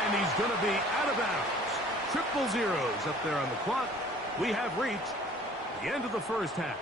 And he's going to be out of bounds. 000 up there on the clock. We have reached the end of the first half.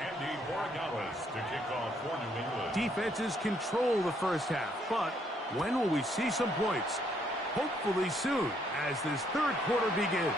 Andy Borregales to kick off for New England. Defenses control the first half, but when will we see some points? Hopefully soon, as this 3rd quarter begins.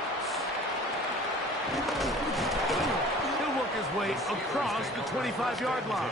He'll work his way across the 25-yard line.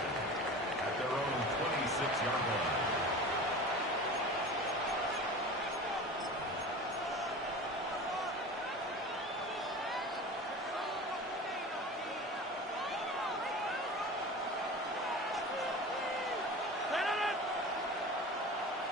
At their own 26-yard line.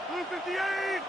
Blue 58.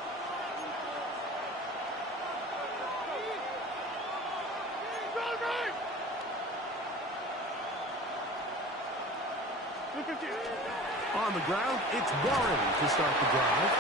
On the ground, it's Warren to start the drive.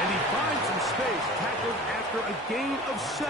And he finds some space, tackled after a gain of 7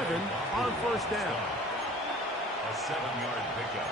on 1st down. A 7-yard pickup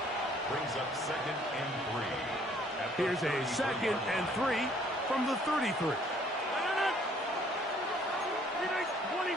brings up 2nd and 3. Here's a 2nd and 3 from the 33. 26.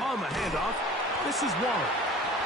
On the handoff, this is Warren.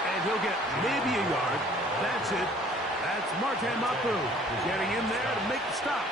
And he'll get maybe a yard. That's it. That's Martin Mapu getting in there to make the stop.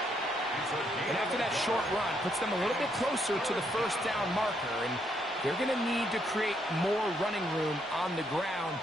And after that short run, puts them a little bit closer to the first down marker. And they're going to need to create more running room on the ground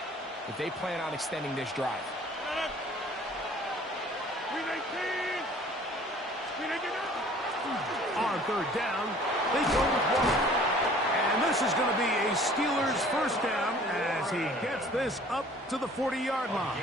if they plan on extending this drive. On third down, they go with Warren. And this is going to be a Steelers first down as he gets this up to the 40-yard line.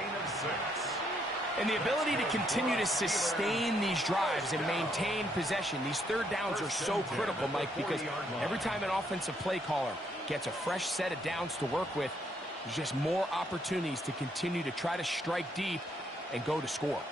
And the ability to continue to sustain these drives and maintain possession, these third downs are so critical, Mike, because every time an offensive play caller gets a fresh set of downs to work with, there's just more opportunities to continue to try to strike deep and go to score.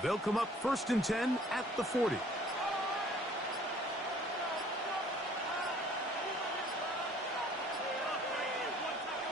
They'll come up 1st and 10 at the 40.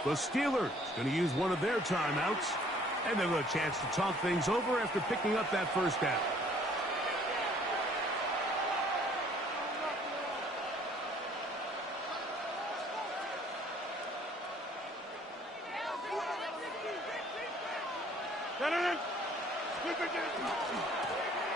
The Steelers going to use one of their timeouts, and they'll have a chance to talk things over after picking up that first down.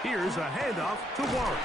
Here's a handoff to Warren.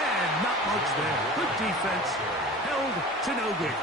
And not much there. Good defense. Held to no gain.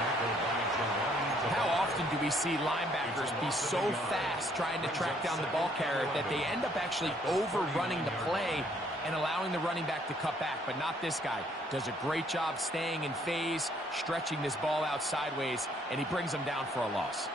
How often do we see linebackers be so fast trying to track down the ball carrier that they end up actually overrunning the play and allowing the running back to cut back? But not this guy. Does a great job staying in phase, stretching this ball out sideways, and he brings them down for a loss.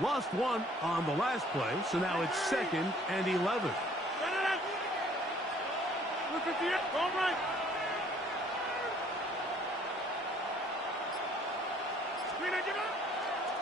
Lost one on the last play, so now it's 2nd and 11.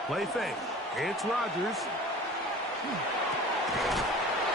Play fake. It's Rodgers.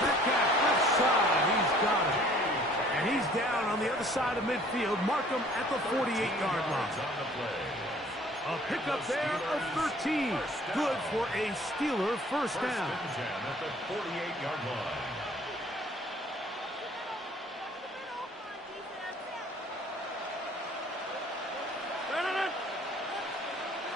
Metcalf left side. He's got it. And he's down on the other side of midfield. Mark him at the 48-yard line. A pickup there of 13. Good for a Steeler first down. At the 48-yard line.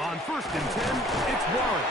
On 1st and 10, it's Warren.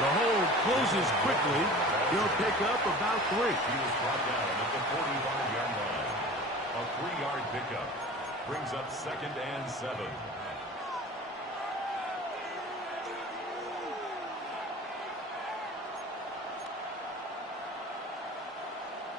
The hold closes quickly. He'll pick up about 3. He was brought down at the 45-yard line. A 3-yard pickup brings up 2nd and 7.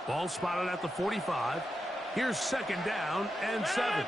Ball spotted at the 45. Here's 2nd down and 7.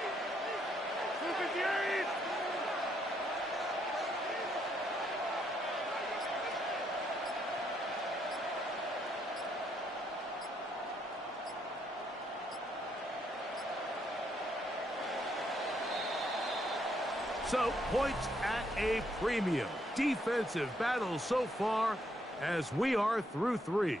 So, points at a premium. Defensive battle so far as we are through 3.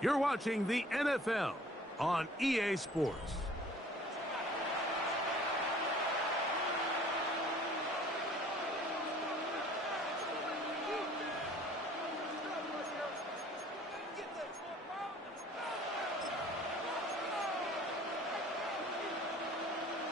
You're watching the NFL on EA Sports.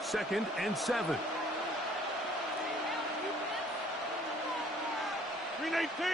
Second and 7. 319.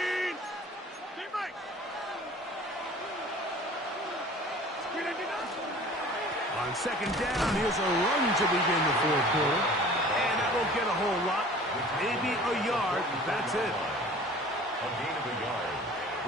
On 2nd down, here's a run to begin the 4th quarter. And that won't get a whole lot. Maybe a yard. That's it. A gain of a yard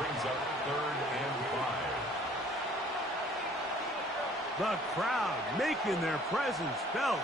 brings up 3rd and 5. The crowd making their presence felt.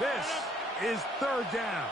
This is 3rd down.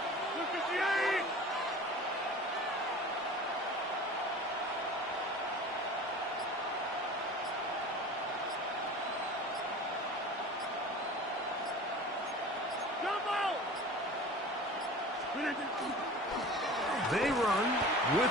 They run with 1.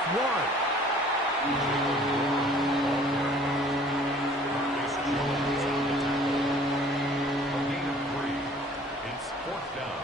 down.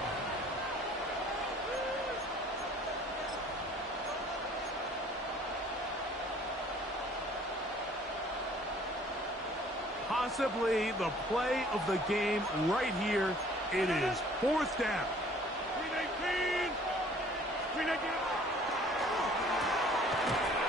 Possibly the play of the game right here. It is 4th down.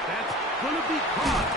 That's going to be caught.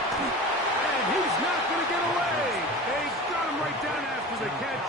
And he's not going to get away. They got him right down after the catch.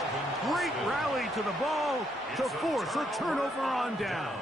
Great rally to the ball to force a turnover on down.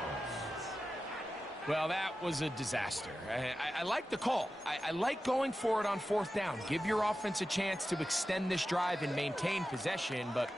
Well, that was a disaster. I like the call. I like going for it on 4th down. Give your offense a chance to extend this drive and maintain possession, but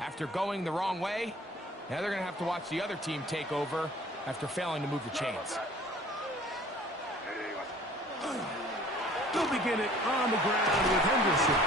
after going the wrong way, now they're going to have to watch the other team take over after failing to move the chains. They'll begin it on the ground with Henderson.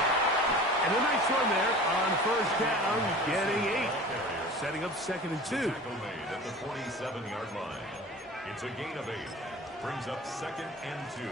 And a nice run there on 1st down, getting 8. Setting up 2nd and 2. Tackle made at the 47-yard line. It's a gain of 8. Brings up 2nd and 2.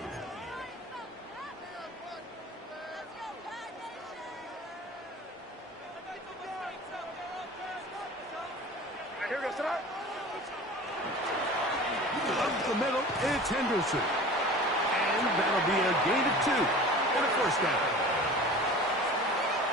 Up the middle, it's Henderson. And that'll be a gain of 2 and a 1st down.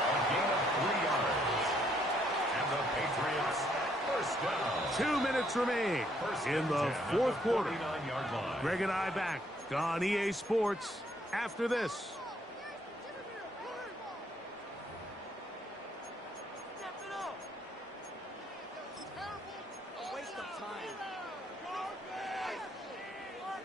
A gain of 3 yards. And the Patriots, 1st down. 2 minutes remain in the 4th quarter. 49-yard line. Greg and I back on EA Sports after this.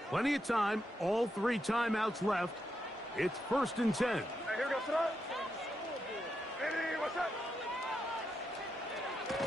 Plenty of time, all 3 timeouts left. It's 1st and 10.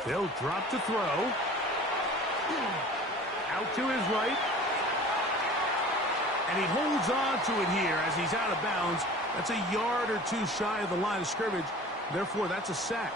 They'll drop to throw. Out to his right. And he holds on to it here as he's out of bounds. That's a yard or 2 shy of the line of scrimmage. Therefore, that's a sack.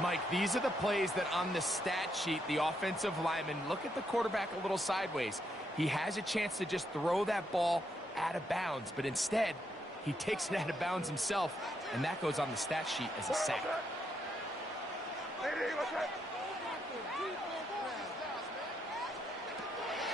Mike, these are the plays that on the stat sheet, the offensive lineman look at the quarterback a little sideways. He has a chance to just throw that ball out of bounds, but instead, he takes it out of bounds himself, and that goes on the stat sheet as a sack.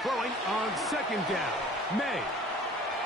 Throwing on 2nd down. May.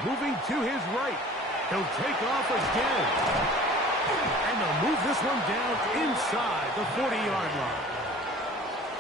Moving to his right. He'll take off again. And they'll move this one down inside the 40-yard line.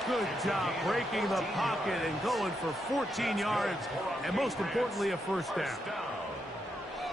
Good job breaking the pocket and going for 14 yards, and most importantly, a 1st down.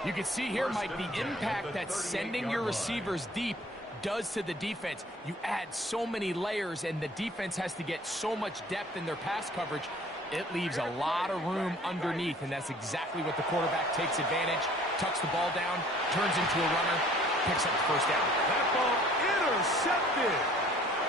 You can see here, Mike, the impact that sending your receivers deep does to the defense. You add so many layers, and the defense has to get so much depth in their pass coverage. It leaves a lot of room underneath, and that's exactly what the quarterback takes advantage, tucks the ball down, turns into a runner, picks up the 1st down. That ball intercepted.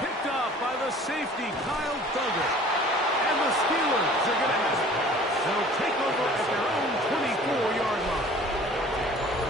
Picked up by the safety, Kyle Duggar. And the Steelers are going to have it. They'll take over at their own 24-yard line.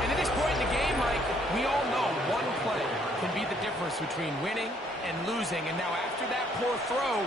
And at this point in the game, Mike, we all know one play can be the difference between winning and losing. And now after that poor throw,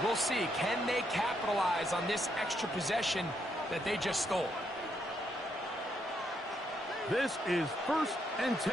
we'll see, can they capitalize on this extra possession that they just stole? This is 1st and 10.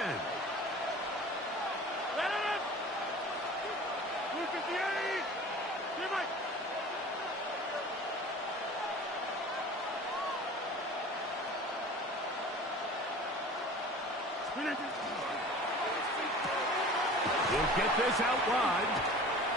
We'll get this out wide.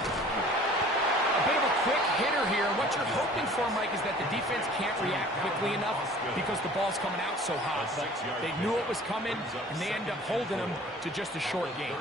A bit of a quick hitter here. And what you're hoping for, Mike, is that the defense can't react quickly enough because the ball's coming out so hot. But they knew it was coming, and they end up holding them to just a short gain.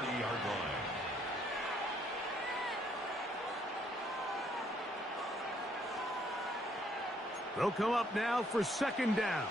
They'll come up now for 2nd down.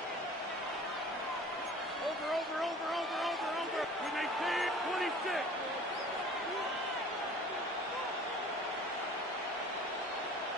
Over. We maintain 26.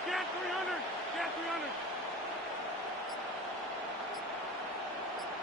Get 300.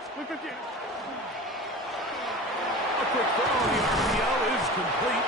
Split 50. A quick throw on the RPO is complete.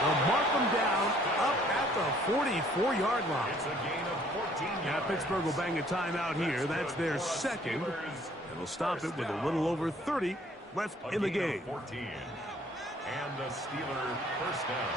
They'll mark them down up at the 44-yard line. It's a gain of 14 yards. Now Pittsburgh will bang a timeout here. That's their 2nd. It'll stop it with a little over 30 left in the game. 14. And the Steeler 1st down.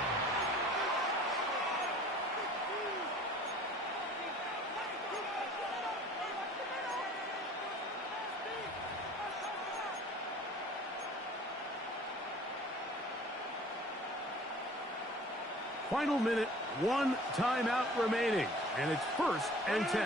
final minute, 1 timeout remaining, and it's 1st and 10.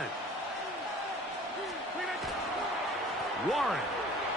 Warren.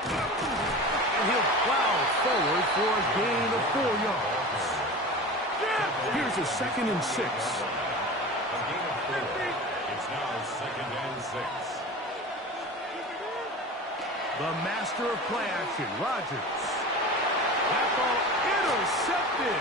And he'll plow forward for a gain of 4 yards. Here's a 2nd and 6. A gain of 4. It's now 2nd and 6. The master of play action, Rodgers. That ball intercepted.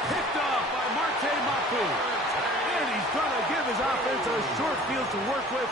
Picked off by Marte Mapu. And he's going to give his offense a short field to work with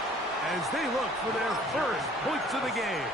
as they look for their first points of the game.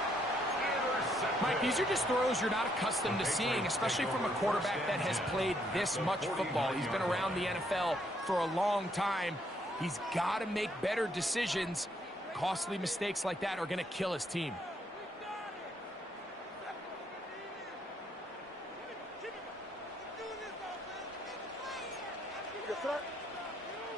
Mike, these are just throws you're not accustomed to seeing, especially from a quarterback that has played this much football. He's been around the NFL for a long time. He's got to make better decisions. Costly mistakes like that are going to kill his team.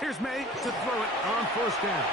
Here's May to throw it on 1st down.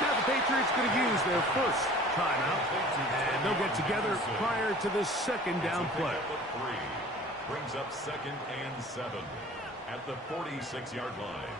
Now the Patriots going to use their first timeout, and they'll get together prior to the 2nd down play. Brings up 2nd and 7 at the 46-yard line.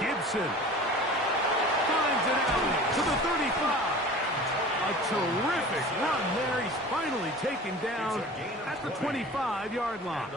Gibson finds an alley to the 35. A terrific run there. He's finally taken down at the 25-yard line.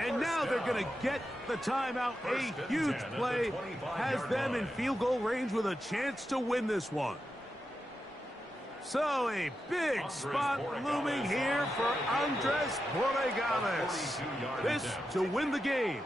And now they're going to get the timeout. A huge play has them in field goal range with a chance to win this one. So a big spot looming here for Andres Borregales. This to win the game.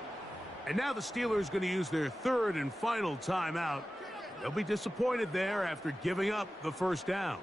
And now the Steelers going to use their 3rd and final timeout. They'll be disappointed there after giving up the 1st down.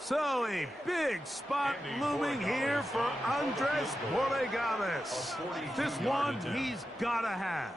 So a big spot looming here for Andres Borregales. This one he's got to have.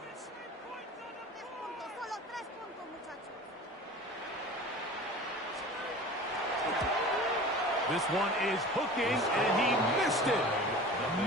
This one is hooking, and he missed it.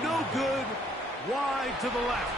No good, wide to the left.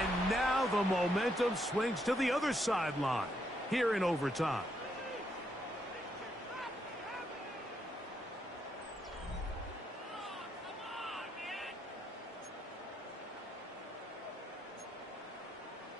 And now the momentum swings to the other sideline here in overtime.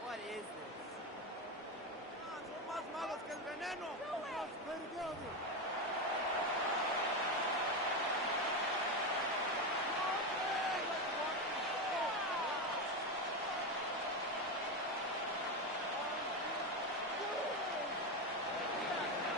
What is this?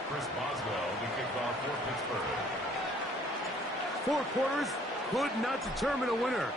Chris Boswell, the kickoff for Pittsburgh. 4 quarters could not determine a winner.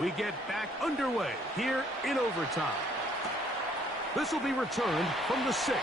We get back underway here in overtime. This will be returned from the 6.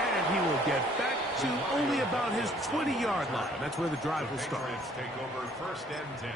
And he will get back to only about his 20-yard line. That's where the drive will start. Patriots take over 1st and 10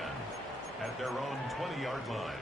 at their own 20-yard line.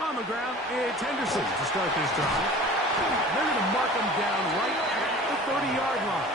On the ground, it's Henderson to start this drive. They're going to mark him down right at the 30-yard line.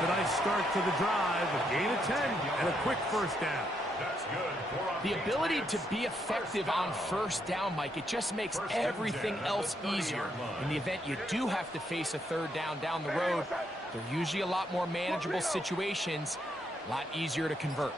Tonight's start to the drive, a gain of 10 and a quick 1st down. That's good. The ability to be effective on 1st down, Mike, it just makes everything else easier. In the event you do have to face a 3rd down the road, they're usually a lot more manageable situations, a lot easier to convert.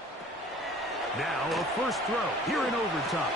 Now a first throw here in overtime.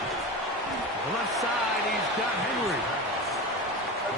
The left side, he's got Henry.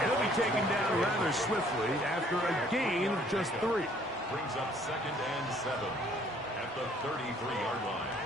He'll be taken down rather swiftly after a gain of just 3. Brings up 2nd and 7 at the 33-yard line.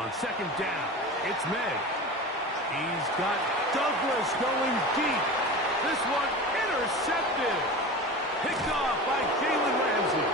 On 2nd down, it's May. He's got Douglas going deep. This one intercepted. Picked off by Jalen Ramsey.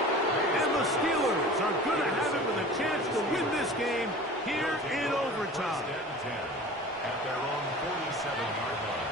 And the Steelers are going to have it with a chance to win this game here in overtime. 1st and 10 at their own 47-yard line.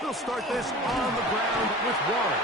They'll start this on the ground with Warren.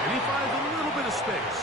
And he finds a little bit of space.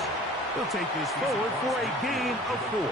He'll take this forward for a gain of 4. 4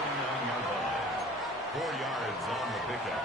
yards on the pickup.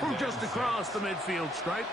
From just across the midfield stripe,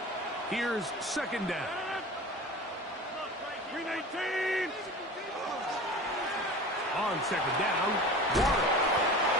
here's second down. 319. On second down, Warren.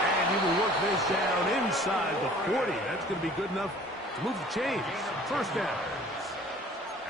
And he will work this down inside the 40. That's going to be good enough to move the chains. First down.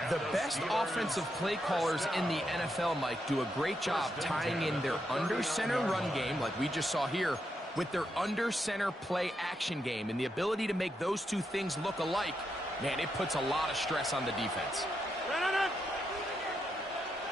The best offensive play callers in the NFL, Mike, do a great job tying in their under-center run game, like we just saw here, with their under-center play action game. And the ability to make those two things look alike, man, it puts a lot of stress on the defense.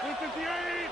258.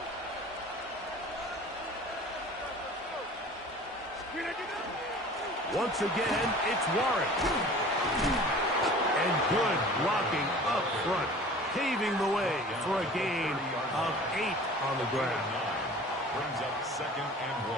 Once again, it's Warren. And good blocking up front, paving the way for a gain of 8 on the ground. Brings up second and 1.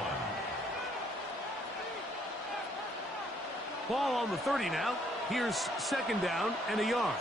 Ball on the 30 now. Here's second down and a yard.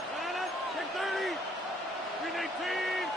30. 319.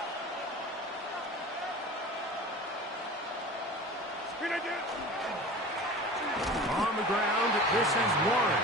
On the ground, this is Warren.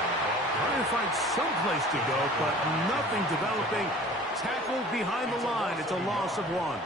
Trying to find some place to go, but nothing developing. Tackled behind the line. It's a loss of 1.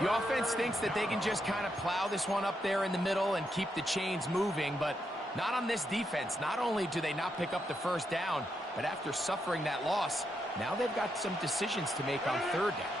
The offense thinks that they can just kind of plow this one up there in the middle and keep the chains moving, but not on this defense. Not only do they not pick up the first down, but after suffering that loss, now they've got some decisions to make on third down.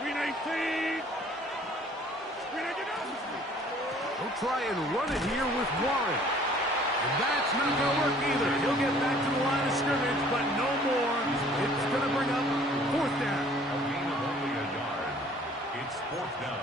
319. He'll try and run it here with Warren. And that's not going to work either. He'll get back to the line of scrimmage, but no more. It's going to bring up fourth down. A gain of only a yard. It's fourth down.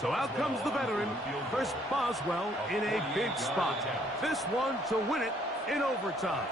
So out comes the veteran, Chris Boswell, in a big spot. This one to win it in overtime.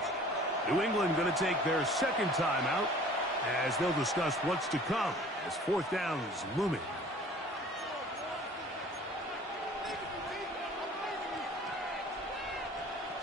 New England going to take their second timeout as they'll discuss what's to come as fourth down is looming.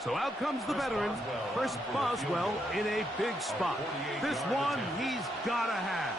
So out comes the veteran, Chris Boswell, in a big spot. This one he's got to have.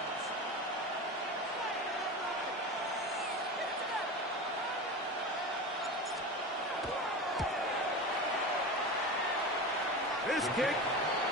This kick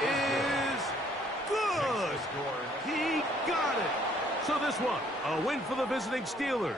is good. He got it. So this one, a win for the visiting Steelers.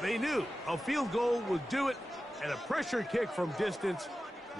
They knew a field goal would do it, and a pressure kick from distance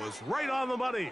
was right on the money.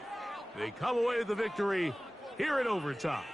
They come away with the victory here in overtime.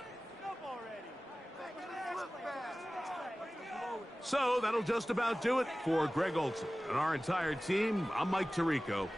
So that'll just about do it for Greg Olson and our entire team. I'm Mike Tirico.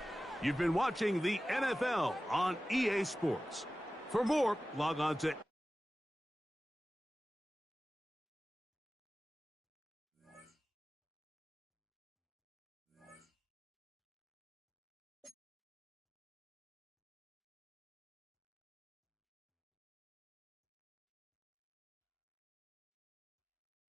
You've been watching the NFL on EA Sports. For more, log on to